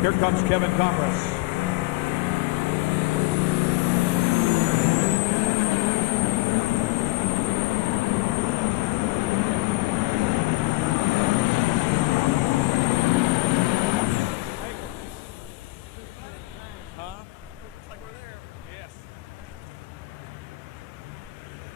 Here comes Kevin Comress.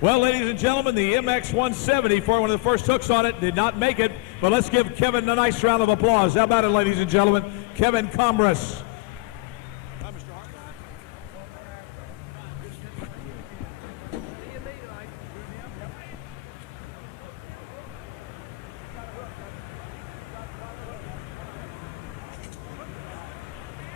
Well, ladies and gentlemen, the MX 170 for one of the first hooks on it did not make it, but let's give Kevin a nice round of applause. How about it, ladies and gentlemen? Kevin Comress.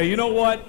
You know what?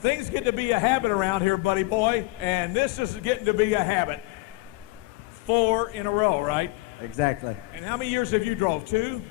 Things get to be a habit around here, buddy boy, and this is getting to be a habit. 4 in a row, right? Exactly. And how many years have you drove? 2?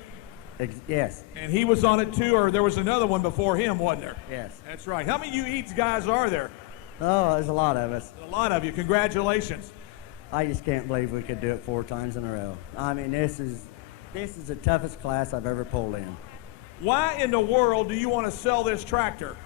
Yes. And he was on it too, or there was another one before him, wasn't there? Yes. That's right. How many of you Eats guys are there? Oh, there's a lot of us. A lot of you. Congratulations. I just can't believe we could do it 4 times in a row. I mean, this is the toughest class I've ever pulled in. Why in the world do you want to sell this tractor?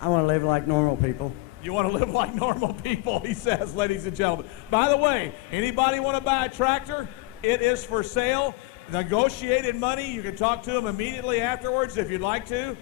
I want to live like normal people. You want to live like normal people, he says, ladies and gentlemen. By the way, anybody want to buy a tractor? It is for sale. Negotiated money. You can talk to them immediately afterwards if you'd like to.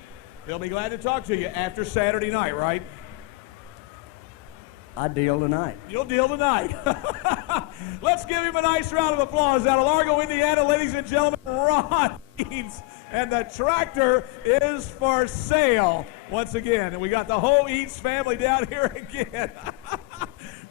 They'll be glad to talk to you after Saturday night, right? I deal tonight. You'll deal tonight. Let's give him a nice round of applause out of Largo, Indiana, ladies and gentlemen. Ron Eads. And the tractor is for sale once again. And we got the whole Eads family down here again.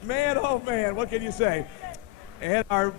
Man, oh man, what can you say? And our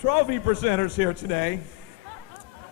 trophy presenters here today.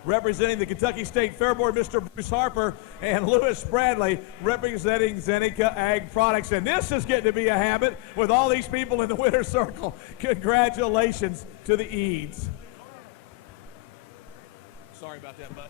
representing the Kentucky State Fair Board, Mr. Bruce Harper, and Lewis Bradley representing Zenica Ag Products. And this is getting to be a habit with all these people in the winner's circle. Congratulations to the Eads. Sorry about that, bud.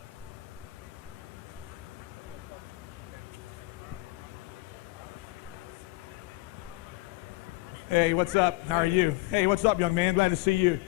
Hey, what's up? How are you? Hey, what's up, young man? Glad to see you.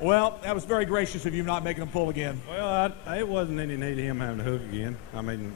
Well, that was very gracious of you not making him pull again. Well, it wasn't any need of him having to hook again. I mean,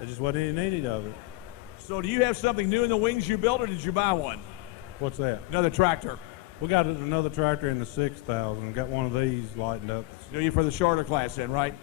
it just wasn't any need of it. So do you have something new in the wings you built, or did you buy one? What's that? Another tractor. We got another tractor in the 6,000. Got one of these lightened up. Do you for the shorter class then, right?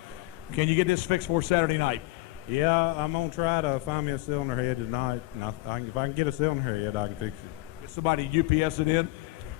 Can you get this fixed for Saturday night? Yeah, I'm going to try to find me a cylinder head tonight. And if I can get a cylinder head, I can fix it. Somebody UPS it in?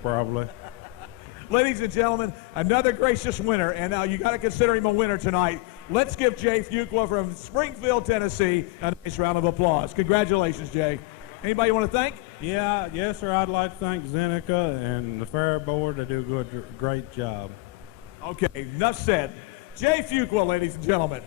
Probably. Ladies and gentlemen, another gracious winner, and now you got to consider him a winner tonight. Let's give Jay Fuqua from Springfield, Tennessee, a nice round of applause. Congratulations, Jay. Anybody you want to thank? Yeah, yes, sir. I'd like to thank Zenica and the Fair Board. They do a great job. Okay, enough said. Jay Fuqua, ladies and gentlemen.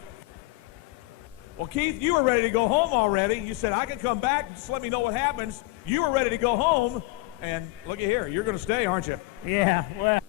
Well, Keith, you were ready to go home already. You said, I can come back, just let me know what happens. You were ready to go home, and looky here, you're going to stay, aren't you? Yeah, well,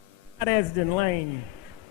Esden Lane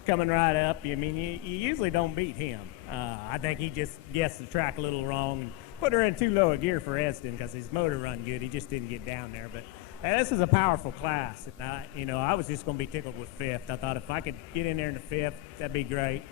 coming right up. I mean, you usually don't beat him. I think he just guessed the track a little wrong and put her in too low a gear for Esden because his motor run good. He just didn't get down there. But this is a powerful class. And I was just going to be tickled with fifth. I thought if I could get in there in the fifth, that'd be great.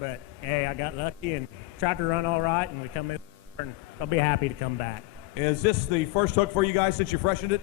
But, hey, I got lucky and tractor run all right, and we come in and I'll be happy to come back. Is this the first hook for you guys since you freshened it?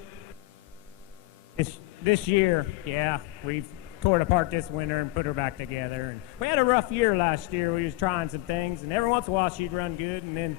This year, yeah. We've tore it apart this winter and put her back together. And we had a rough year last year. We was trying some things, and every once in a while she'd run good, and then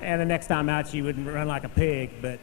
the next time out she wouldn't run like a pig. But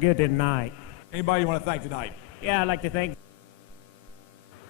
good tonight. Anybody you want to thank tonight? Yeah, I'd like to thank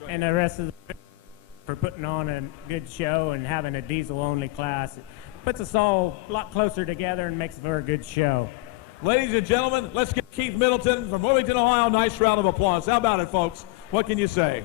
and the rest of the for putting on a good show and having a diesel-only class. It puts us all a lot closer together and makes for a good show. Ladies and gentlemen, let's get Keith Middleton from Wilmington, Ohio. Nice round of applause. How about it, folks? What can you say?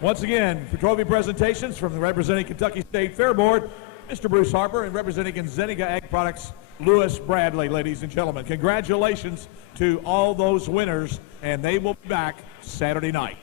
Once again, for trophy presentations from the representing Kentucky State Fair Board, Mr. Bruce Harper, and representing Zenica Ag Products, Lewis Bradley, ladies and gentlemen. Congratulations to all those winners, and they will be back Saturday night.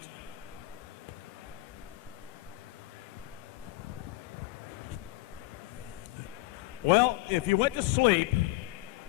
Well, if you went to sleep,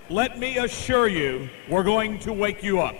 let me assure you, we're going to wake you up.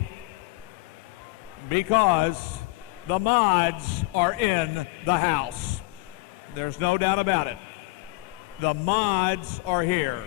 Because the mods are in the house. There's no doubt about it. The mods are here.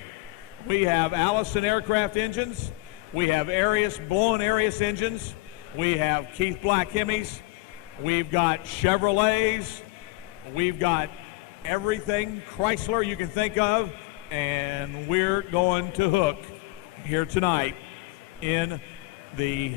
We have Allison aircraft engines. We have blown Arius engines. We have Keith Black Hemis. We've got Chevrolets. We've got everything Chrysler you can think of. And we're going to hook here tonight in the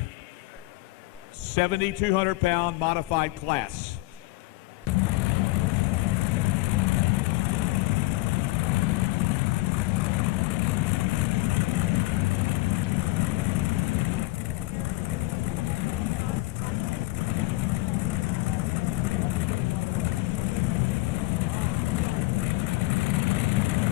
7,200-pound modified class.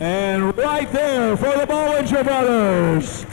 And right there for the Bollinger Brothers,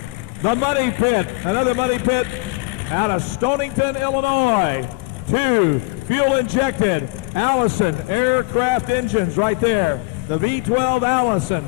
the Money Pit, another Money Pit out of Stonington, Illinois. 2 fuel-injected Allison aircraft engines right there. The V12 Allison,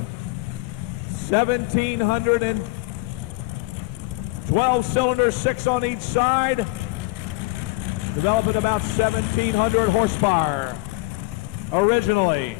1,712 cylinders, 6 on each side, developing about 1,700 horsepower. Originally,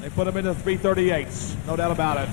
they put them into 338s, no doubt about it.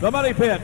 The Money Pit.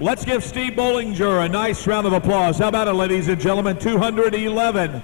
Let's give Steve Bollinger a nice round of applause. How about it, ladies and gentlemen? 211.14.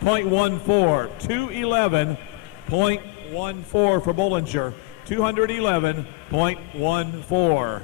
211.14 for Bollinger. 211.14.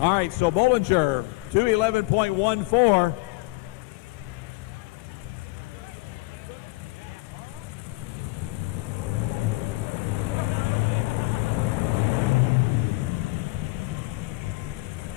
All right, so Bollinger, 211.14.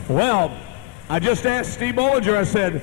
Well, I just asked Steve Bollinger, I said,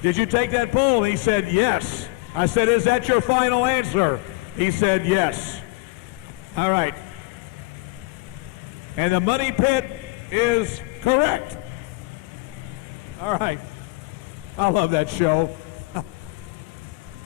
did you take that poll? And he said, yes. I said, is that your final answer? He said, yes. All right. And the money pit is correct. All right. I love that show.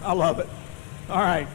I love it. All right.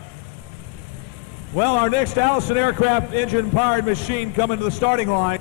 Well, our next Allison aircraft engine-powered machine coming to the starting line.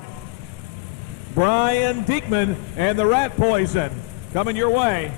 Brian Diekman and the Rat Poison coming your way.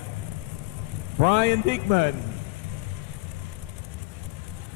Brian Diekman.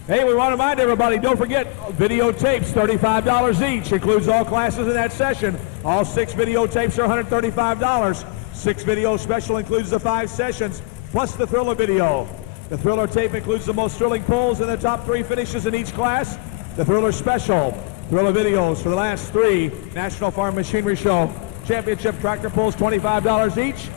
Hey, we want to remind everybody, don't forget, videotapes, $35 each. Includes all classes in that session. All 6 videotapes are $135. 6 video special includes the 5 sessions, plus the Thriller video. The Thriller tape includes the most thrilling pulls and the top 3 finishes in each class. The Thriller special. Thriller videos for the last 3 National Farm Machinery Show Championship tractor pulls, $25 each,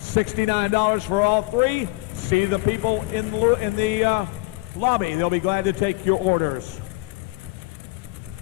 $69 for all 3. See the people in the lobby. They'll be glad to take your orders.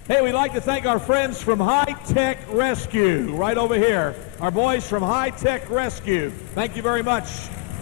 Hey, we'd like to thank our friends from High Tech Rescue right over here. Our boys from High Tech Rescue. Thank you very much.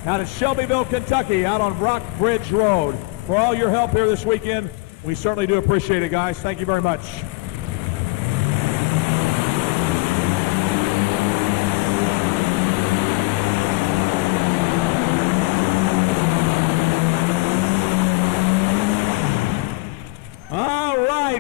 Out of Shelbyville, Kentucky, out on Rock Bridge Road. For all your help here this weekend, we certainly do appreciate it, guys. Thank you very much.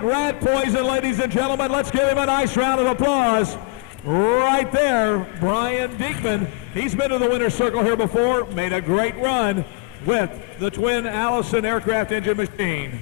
Rat Poison, ladies and gentlemen. Let's give him a nice round of applause. Right there, Brian Diekman. He's been to the winner's circle here before, made a great run with the twin Allison aircraft engine machine.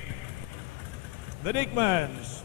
The Diekmans.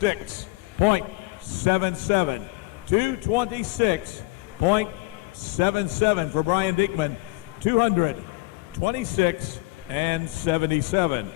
.77. 226.77 for Brian Diekman. 226 and 77.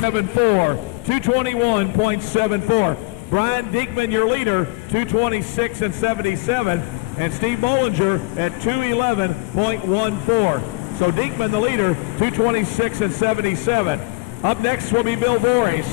.74, 221.74. Brian Diekman, your leader, 226 and 77, and Steve Bollinger at 211.14. So Diekman, the leader, 226 and 77. Up next will be Bill Voorhees.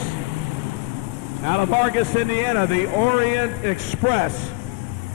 Out of Argus, Indiana, the Orient Express.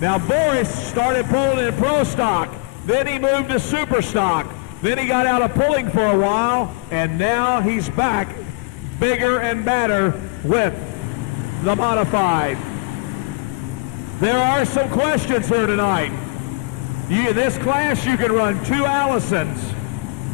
Now, Boris started pulling in pro stock. Then he moved to super stock. Then he got out of pulling for a while, and now he's back bigger and badder with the modified. There are some questions here tonight. In this class, you can run 2 Allisons.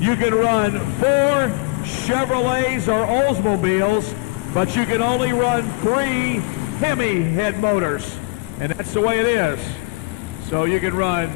You can run 4 Chevrolets or Oldsmobiles, but you can only run 3 Hemi head motors. And that's the way it is. So you can run,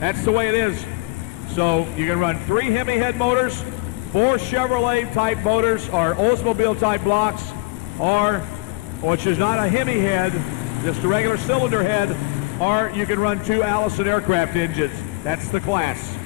that's the way it is. So you can run 3 Hemi head motors, 4 Chevrolet type motors or Oldsmobile type blocks, or, which is not a Hemi head, just a regular cylinder head, or you can run 2 Allison aircraft engines. That's the class.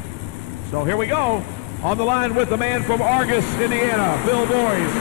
So here we go. On the line with the man from Argus, Indiana, Bill Voorhees.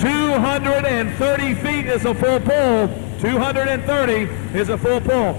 230 feet is a full pull. 230 is a full pull.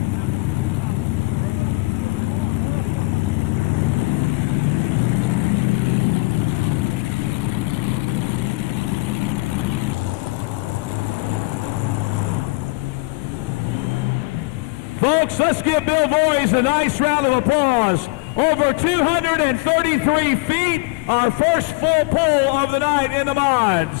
Folks, let's give Bill Voorhees a nice round of applause. Over 233 feet, our first full pull of the night in the mods.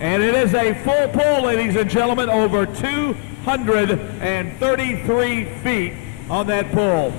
And it is a full pull, ladies and gentlemen, over 233 feet on that pull.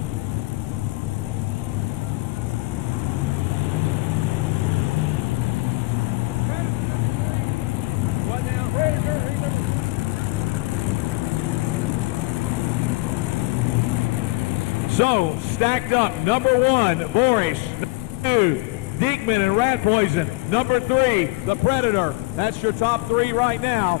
So, stacked up, number 1, Boris. Number 2, Diekman and Rat Poison. Number 3, the Predator. That's your top 3 right now.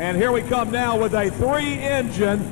And here we come now with a 3-engine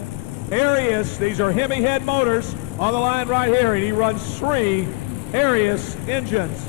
Arius. These are Hemi head motors on the line right here. And he runs 3 Arius engines.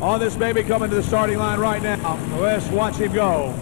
On this baby coming to the starting line right now. Let's watch him go.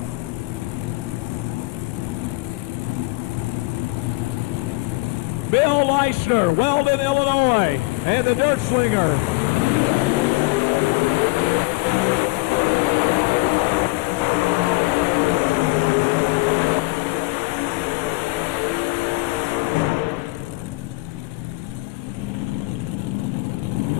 Bill Leishner, Weldon, Illinois, and the Dirt Slinger.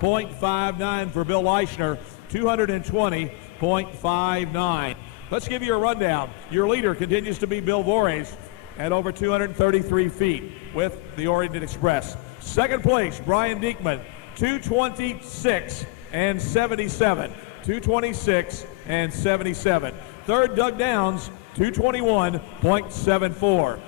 .59 for Bill Leishner, 220.59. Let's give you a rundown. Your leader continues to be Bill Voorhees at over 233 feet with the Orient Express. Second place, Brian Diekman, 226 and 77. 226 and 77. Third, Doug Downs, 221.74.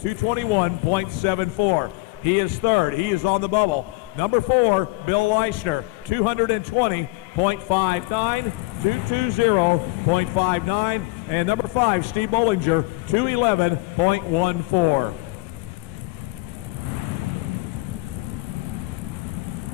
221.74. He is third. He is on the bubble. Number 4, Bill Leishner, 220.59, 220.59, and number 5, Steve Bollinger, 211.14.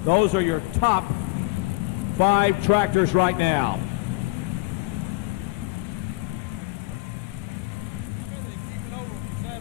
Those are your top 5 tractors right now.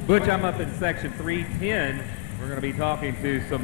Butch, I'm up in section 310. We're going to be talking to some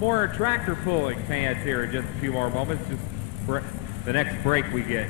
more tractor pulling fans here in just a few more moments, just the next break we get.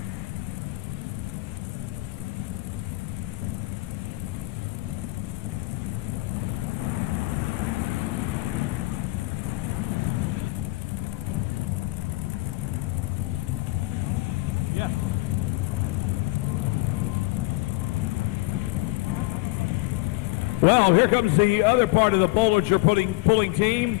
Well, here comes the other part of the Bollinger pulling team.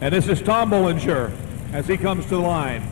And this is Tom Bollinger as he comes to the line.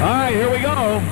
All right, here we go.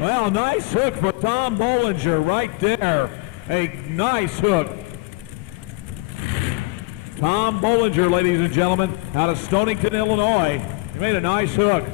Well, nice hook for Tom Bollinger right there. A nice hook. Tom Bollinger, ladies and gentlemen, out of Stonington, Illinois. He made a nice hook.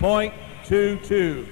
.22,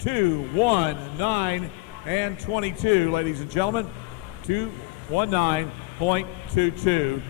2:19 and 22, ladies and gentlemen. 2:19.22.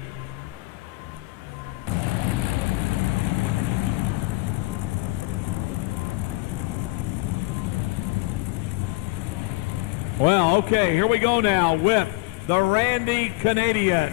Well, okay, here we go now with the Randy Canadian.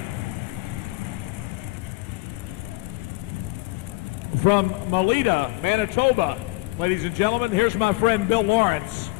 From Melita, Manitoba. Ladies and gentlemen, here's my friend Bill Lawrence.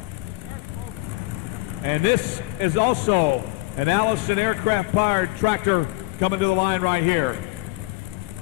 And this is also an Allison aircraft-powered tractor coming to the line right here.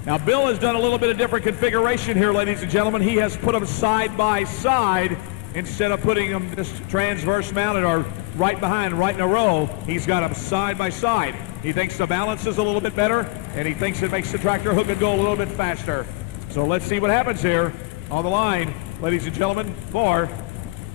Now, Bill has done a little bit of different configuration here, ladies and gentlemen. He has put them side by side instead of putting them just transverse mounted or right behind, right in a row. He's got them side by side. He thinks the balance is a little bit better, and he thinks it makes the tractor hook and go a little bit faster. So let's see what happens here on the line, ladies and gentlemen, for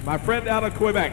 my friend out of Quebec.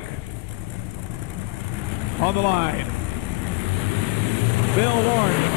On the line, Bill Lawrence.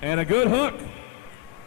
And a good hook.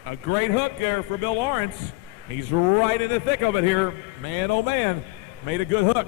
A great hook there for Bill Lawrence. He's right in the thick of it here. Man, oh man, made a good hook.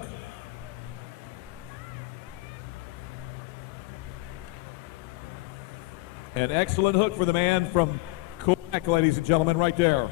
An excellent hook for the man from Quebec, ladies and gentlemen, right there.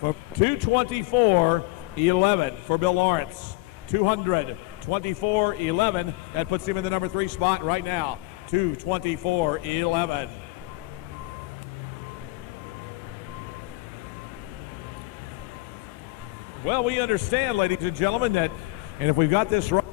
For 224.11 for Bill Lawrence. 224.11. That puts him in the number 3 spot right now. 224.11. Well, we understand, ladies and gentlemen, that, and if we've got this right,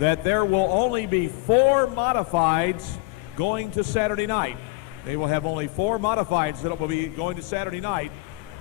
that there will only be 4 modifieds going to Saturday night. They will have only 4 modifieds that will be going to Saturday night,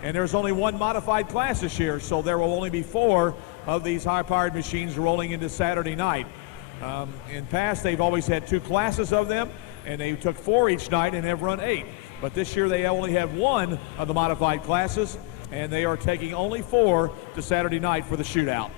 and there's only 1 modified class this year, so there will only be 4 of these high-powered machines rolling into Saturday night. In past, they've always had 2 classes of them, and they took 4 each night and have run 8. But this year they only have 1 of the modified classes, and they are taking only 4 to Saturday night for the shootout.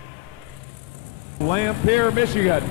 Lampere, Michigan.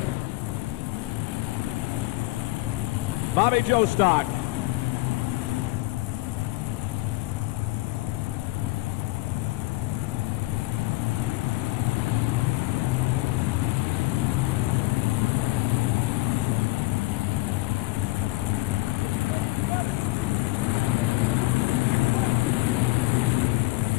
Bobby Jostock.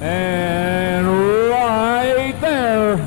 And right there,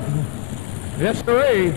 yes, sirree.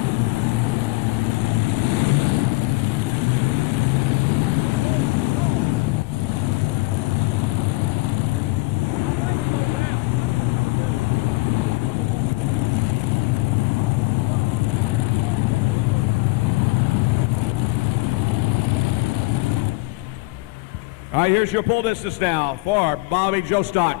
All right, here's your pull distance now for Bobby Jostock.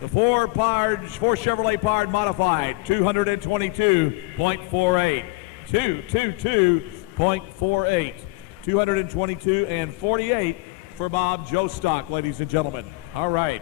The four Chevrolet powered modified, 222.48. 222.48. 222 and 48 for Bob Jostock, ladies and gentlemen. All right.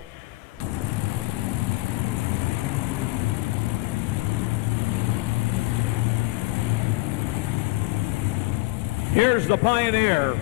Here's the Pioneer,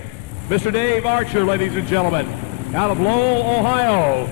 Mr. Dave Archer, ladies and gentlemen, out of Lowell, Ohio.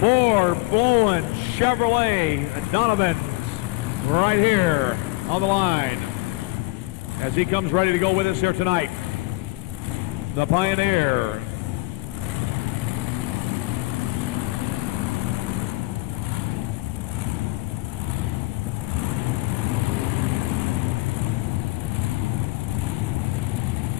Four blowing Chevrolet Donovans right here on the line as he comes ready to go with us here tonight. The Pioneer.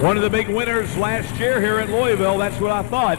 One of the big winners last year here in Louisville, that's what I thought.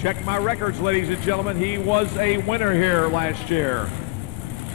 Check my records, ladies and gentlemen. He was a winner here last year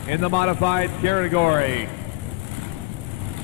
in the modified category.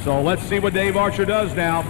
So let's see what Dave Archer does now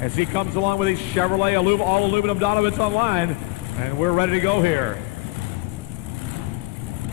as he comes along with these Chevrolet all aluminum Donovans online, and we're ready to go here.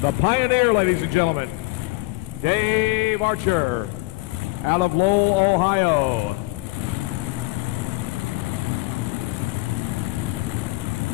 The Pioneer, ladies and gentlemen, Dave Archer out of Lowell, Ohio.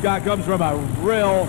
Guy comes from a real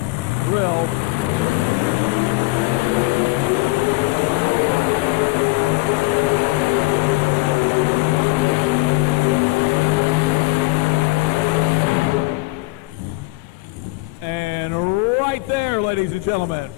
and right there, ladies and gentlemen.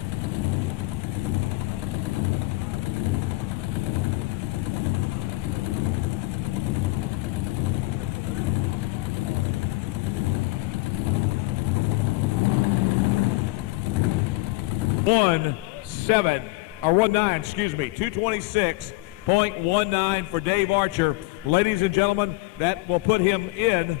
Excuse me, 226.19 for Dave Archer. Ladies and gentlemen, that will put him in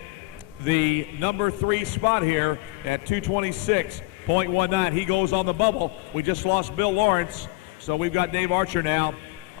the number 3 spot here at 226.19. He goes on the bubble. We just lost Bill Lawrence, so we've got Dave Archer now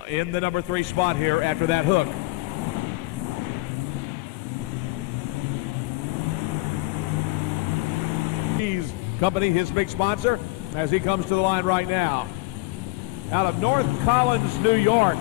in the number 3 spot here after that hook. He's company, his big sponsor, as he comes to the line right now. Out of North Collins, New York,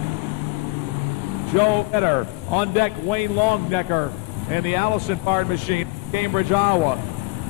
Joe Etter. On deck, Wayne Longdecker and the Allison Powered Machine, Cambridge, Iowa.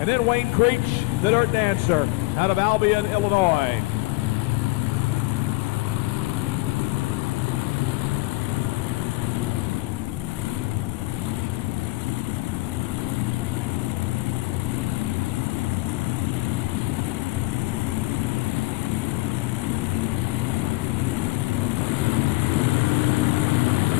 And then Wayne Creech, the Dirt Dancer, out of Albion, Illinois.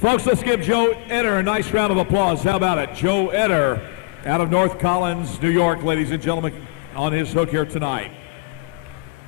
Folks, let's give Joe Etter a nice round of applause. How about it? Joe Etter out of North Collins, New York, ladies and gentlemen, on his hook here tonight.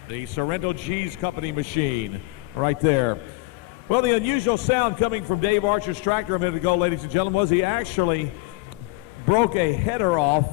The Sorrento G's Company machine right there. Well, the unusual sound coming from Dave Archer's tractor a minute ago, ladies and gentlemen, was he actually broke a header off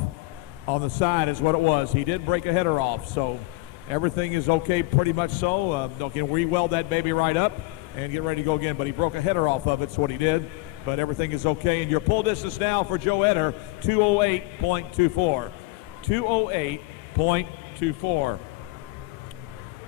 on the side is what it was. He did break a header off, so everything is okay pretty much so. Okay, re-weld that baby right up and get ready to go again, but he broke a header off of it, that's what he did, but everything is okay. And your pull distance now for Joe Etter, 208.24. 208.24.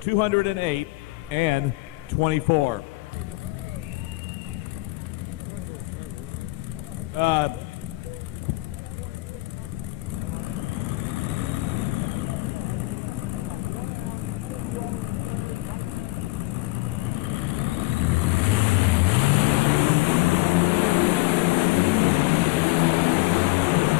208 and 24.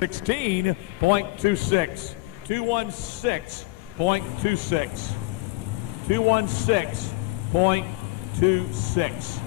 $16.26. 216.26. 216.26.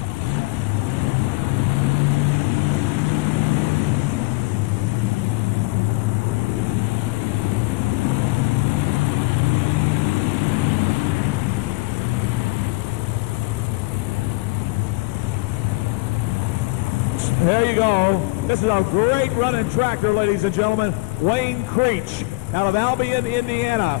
There you go. This is a great running tractor, ladies and gentlemen. Wayne Creech out of Albion, Indiana.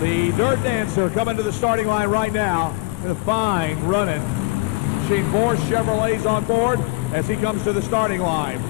The Dirt Dancer coming to the starting line right now. A fine running machine. 4 Chevrolets on board as he comes to the starting line.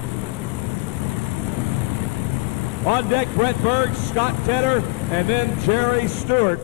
On deck, Brett Berg, Scott Tedder, and then Jerry Stewart.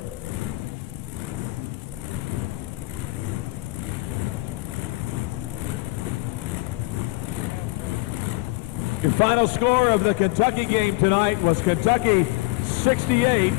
The final score of the Kentucky game tonight was Kentucky 68,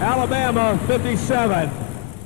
Alabama 57.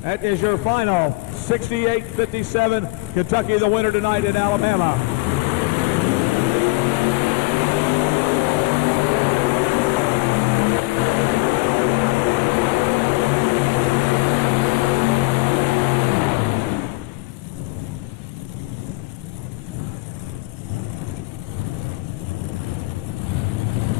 That is your final 68-57. Kentucky the winner tonight in Alabama.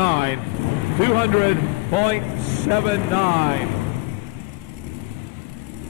.79, 200.79.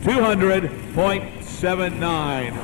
200.79.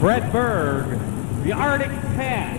Brett Berg, the Arctic Cat,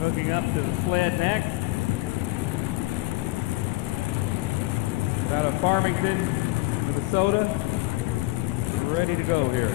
hooking up to the sled next. Out of Farmington, Minnesota, ready to go here.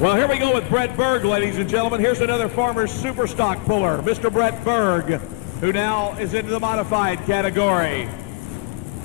Well, here we go with Brett Berg, ladies and gentlemen. Here's another Farmers Super Stock puller, Mr. Brett Berg, who now is into the modified category.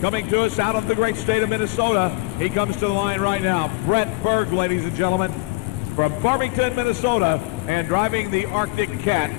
Coming to us out of the great state of Minnesota, he comes to the line right now. Brett Berg, ladies and gentlemen, from Farmington, Minnesota, and driving the Arctic Cat.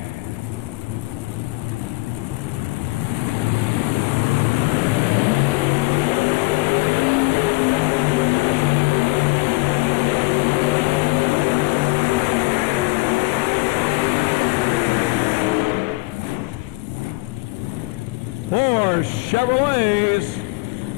Four Chevrolets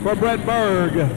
for Brett Berg.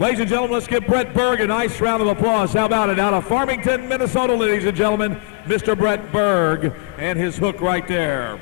Ladies and gentlemen, let's give Brett Berg a nice round of applause. How about it? Out of Farmington, Minnesota, ladies and gentlemen, Mr. Brett Berg and his hook right there.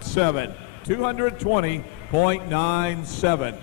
Seven, 220.97,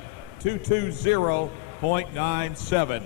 220.97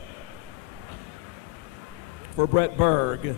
for Brett Berg.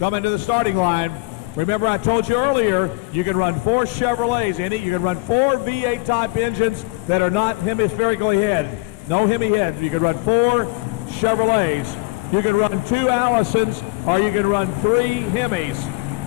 Coming to the starting line. Remember, I told you earlier, you can run 4 Chevrolets in it. You can run 4 V8 type engines that are not hemispherically head. No Hemi heads. You can run 4 Chevrolets. You can run 2 Allisons, or you can run 3 Hemis.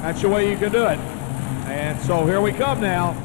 That's the way you can do it. And so here we come now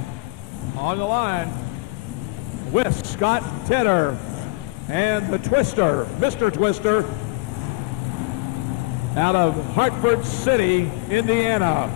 on the line with Scott Tedder and the Twister, Mr. Twister, out of Hartford City, Indiana.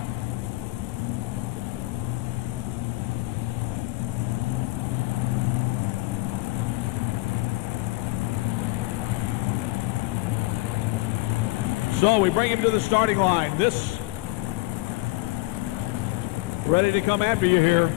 So we bring him to the starting line. This ready to come after you here.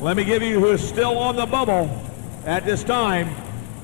Let me give you who is still on the bubble at this time.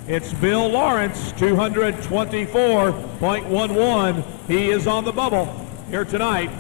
It's Bill Lawrence, 224.11. He is on the bubble here tonight.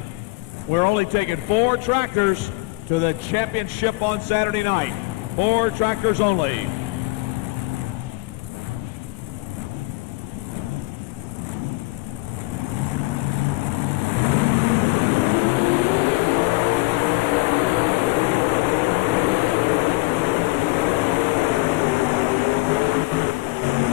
We're only taking 4 tractors to the championship on Saturday night. 4 tractors only.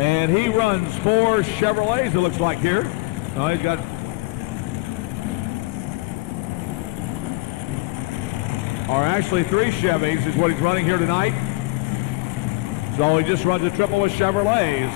And he runs 4 Chevrolets, it looks like here. Oh, he's got... Or actually 3 Chevys is what he's running here tonight. So he just runs a triple with Chevrolets.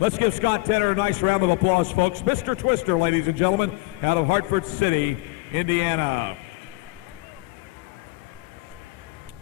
Let's give Scott Tedder a nice round of applause, folks. Mr. Twister, ladies and gentlemen, out of Hartford City, Indiana.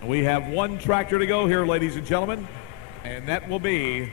We have 1 tractor to go here, ladies and gentlemen, and that will be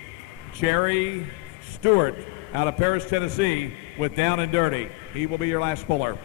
Jerry Stewart out of Paris, Tennessee, with Down and Dirty. He will be your last puller.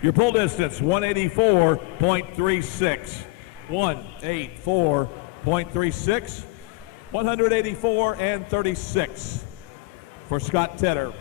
Your pull distance, 184.36. 184.36. 184 and 36 for Scott Tedder.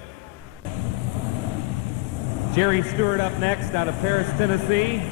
Jerry Stewart up next out of Paris, Tennessee.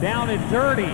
Down and Dirty.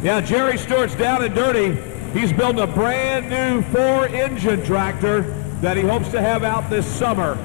Yeah, Jerry Stewart's Down and Dirty. He's building a brand new 4-engine tractor that he hopes to have out this summer.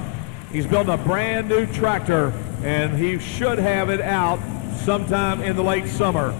He's building a brand new tractor, and he should have it out sometime in the late summer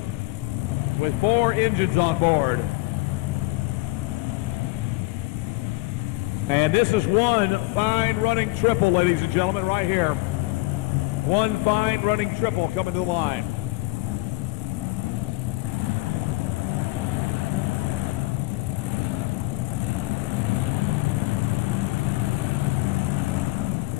with 4 engines on board. And this is one fine running triple, ladies and gentlemen, right here. One fine running triple coming to the line.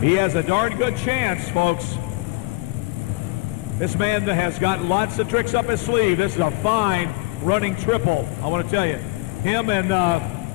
He has a darn good chance, folks. This man has got lots of tricks up his sleeve. This is a fine running triple, I want to tell you. Him and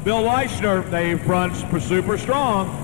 Bill Leishner, they've run super strong.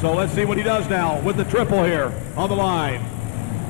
So let's see what he does now with the triple here on the line.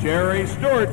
Jerry Stewart.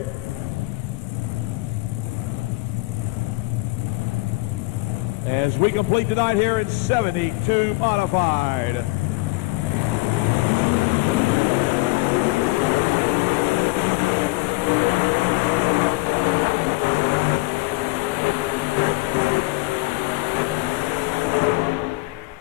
As we complete tonight here in 72 modified.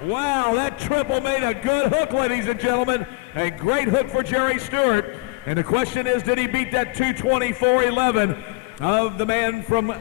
Wow, that triple made a good hook, ladies and gentlemen. A great hook for Jerry Stewart. And the question is, did he beat that 224.11 of the man from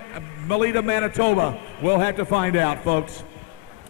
Melita, Manitoba? We'll have to find out, folks.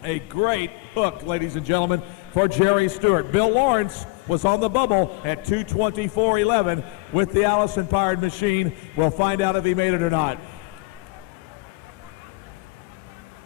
A great hook, ladies and gentlemen, for Jerry Stewart. Bill Lawrence was on the bubble at 224.11 with the Allison-powered machine. We'll find out if he made it or not.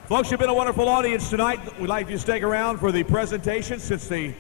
Folks, you've been a wonderful audience tonight. We'd like you to stick around for the presentation since there'll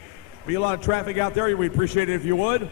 be a lot of traffic out there. We'd appreciate it if you would.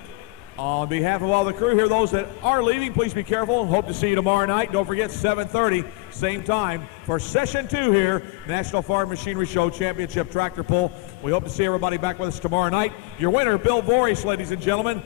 On behalf of all the crew here, those that are leaving, please be careful. Hope to see you tomorrow night. Don't forget, 7:30, same time, for Session 2 here, National Farm Machinery Show Championship Tractor Pull. We hope to see everybody back with us tomorrow night. Your winner, Bill Voorhees, ladies and gentlemen,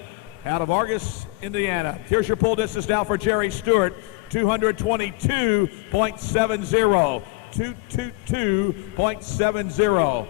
out of Argus, Indiana. Here's your pull distance now for Jerry Stewart, 222.70. 222.70.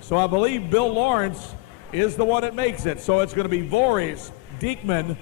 So I believe Bill Lawrence is the one that makes it. So it's going to be Voorhees, Diekman,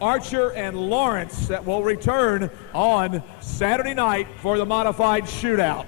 Archer, and Lawrence that will return on Saturday night for the modified shootout.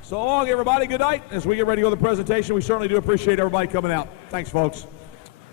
So long, everybody. Good night. As we get ready to go to the presentation, we certainly do appreciate everybody coming out. Thanks, folks.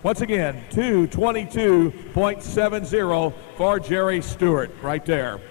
Once again, 222.70 for Jerry Stewart right there.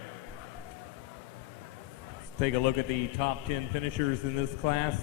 Take a look at the top 10 finishers in this class.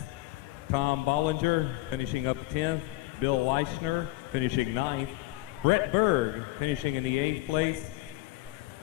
Tom Bollinger finishing up 10th. Bill Leishner finishing 9th. Brett Berg finishing in the 8th place.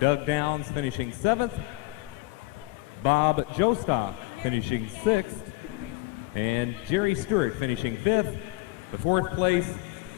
Doug Downs finishing 7th. Bob Jostock finishing 6th. And Jerry Stewart finishing 5th. The 4th place,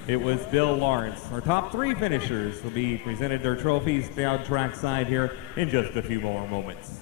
it was Bill Lawrence. Our top 3 finishers will be presented their trophies down trackside here in just a few more moments.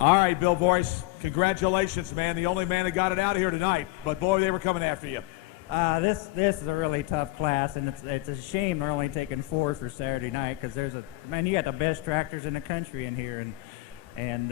All right, Bill Voorhees, congratulations, man. The only man that got it out of here tonight. But, boy, they were coming after you. This is a really tough class, and it's a shame they're only taking 4 for Saturday night because you got the best tractors in the country in here, and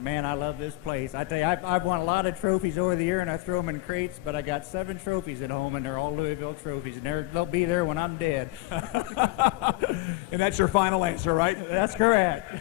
man, I love this place. I tell you, I've won a lot of trophies over the year, and I throw them in crates, but I got 7 trophies at home, and they're all Louisville trophies, and they'll be there when I'm dead. And that's your final answer, right? That's correct.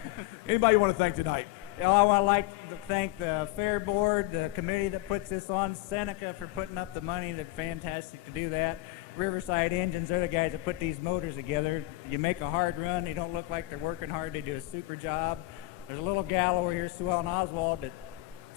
Anybody you want to thank tonight? I would like to thank the Fair Board, the committee that puts this on, Seneca for putting up the money. They're fantastic to do that. Riverside Engines, they're the guys that put these motors together. You make a hard run, they don't look like they're working hard, they do a super job. There's a little gal over here, Sue Ellen Oswald, that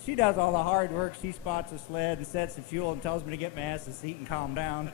she does all the hard work. She spots a sled and sets the fuel and tells me to get my ass a seat and calm down.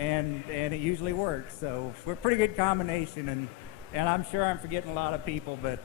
and it usually works. So we're a pretty good combination, and I'm sure I'm forgetting a lot of people, but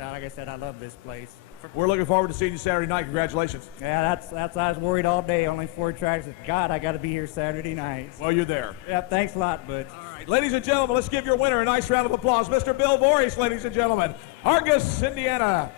like I said, I love this place. We're looking forward to seeing you Saturday night. Congratulations. Yeah, that's I was worried all day. Only 4 tracks. God, I got to be here Saturday night. Well, you're there. Yep, thanks a lot, Butch. All right, ladies and gentlemen, let's give your winner a nice round of applause. Mr. Bill Voorhees, ladies and gentlemen. Argus, Indiana.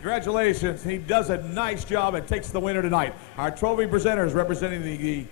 Congratulations. He does a nice job and takes the winner tonight. Our trophy presenters representing the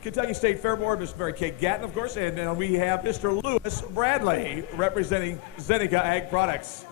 Kentucky State Fair Board, Miss Mary Kate Gatton, of course, and then we have Mr. Lewis Bradley representing Zeneca Ag Products.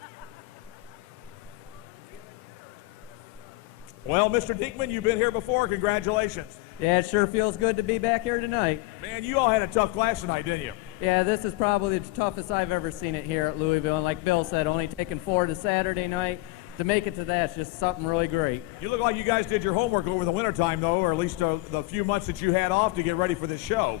Well, Mr. Diekman, you've been here before. Congratulations. Yeah, it sure feels good to be back here tonight. Man, you all had a tough class tonight, didn't you? Yeah, this is probably the toughest I've ever seen it here at Louisville. And like Bill said, only taking 4 to Saturday night. To make it to that's just something really great. You look like you guys did your homework over the wintertime, though, or at least the few months that you had off to get ready for this show.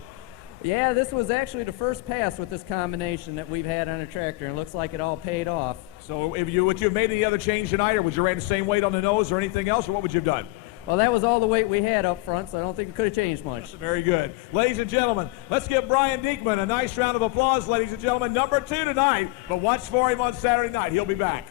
Yeah, this was actually the first pass with this combination that we've had on a tractor, and it looks like it all paid off. So would you have made any other change tonight, or would you ran the same weight on the nose or anything else, or what would you have done? Well, that was all the weight we had up front, so I don't think it could have changed much. Very good. Ladies and gentlemen, let's give Brian Diekman a nice round of applause, ladies and gentlemen. Number 2 tonight, but watch for him on Saturday night. He'll be back.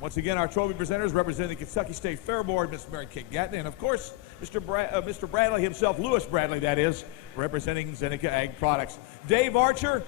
Once again, our trophy presenters representing the Kentucky State Fair Board, Miss Mary Kate Gatton, and of course, Mr. Bradley himself, Lewis Bradley, that is, representing Zeneca Ag Products. Dave Archer,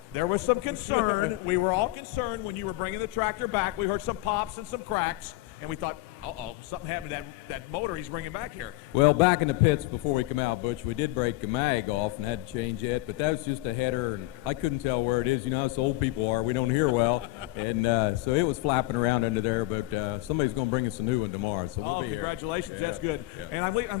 there was some concern. We were all concerned when you were bringing the tractor back. We heard some pops and some cracks, and we thought, uh-oh, something happened to that motor he's bringing back here. Well, back in the pits before we come out, Butch, we did break the mag off and had to change it, but that was just a header, and I couldn't tell where it is. You know how us old people are. We don't hear well. And so it was flapping around under there, but somebody's going to bring us a new one tomorrow, so we'll be congratulations. Here. That's good. Yeah. And I'm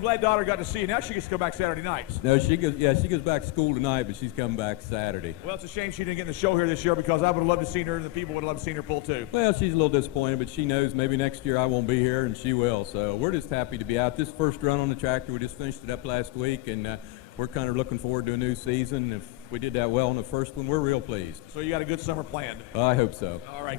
glad daughter got to see you. Now she gets to go back Saturday nights. No, she goes back to school tonight, but she's coming back Saturday. Well, it's a shame she didn't get in the show here this year because I would have loved to see her, and the people would have loved to see her pull too. Well, she's a little disappointed, but she knows maybe next year I won't be here, and she will. So we're just happy to be out. This first run on the tractor, we just finished it up last week, and we're kind of looking forward to a new season. If we did that well in the first one, we're real pleased. So you got a good summer planned? I hope so. All right.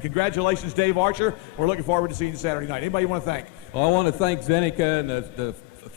Congratulations, Dave Archer. We're looking forward to seeing you Saturday night. Anybody you want to thank? Well, I want to thank Zeneca and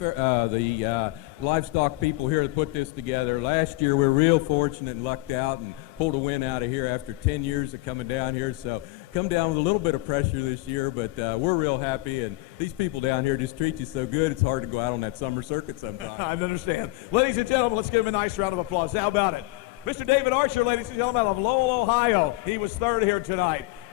the livestock people here that put this together. Last year, we were real fortunate and lucked out and pulled a win out of here after 10 years of coming down here. So come down with a little bit of pressure this year, but we're real happy. And these people down here just treat you so good, it's hard to go out on that summer circuit sometimes. I understand. Ladies and gentlemen, let's give him a nice round of applause. How about it? Mr. David Archer, ladies and gentlemen, out of Lowell, Ohio. He was third here tonight.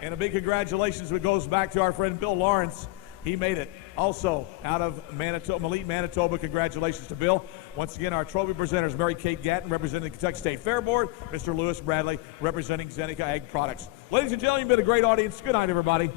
And a big congratulations goes back to our friend Bill Lawrence. He made it. Also, out of Manitoba, Malete, Manitoba, congratulations to Bill. Once again, our trophy presenters, Mary Kate Gatton, representing the Kentucky State Fair Board, Mr. Lewis Bradley, representing Zeneca Ag Products. Ladies and gentlemen, you've been a great audience. Good night, everybody.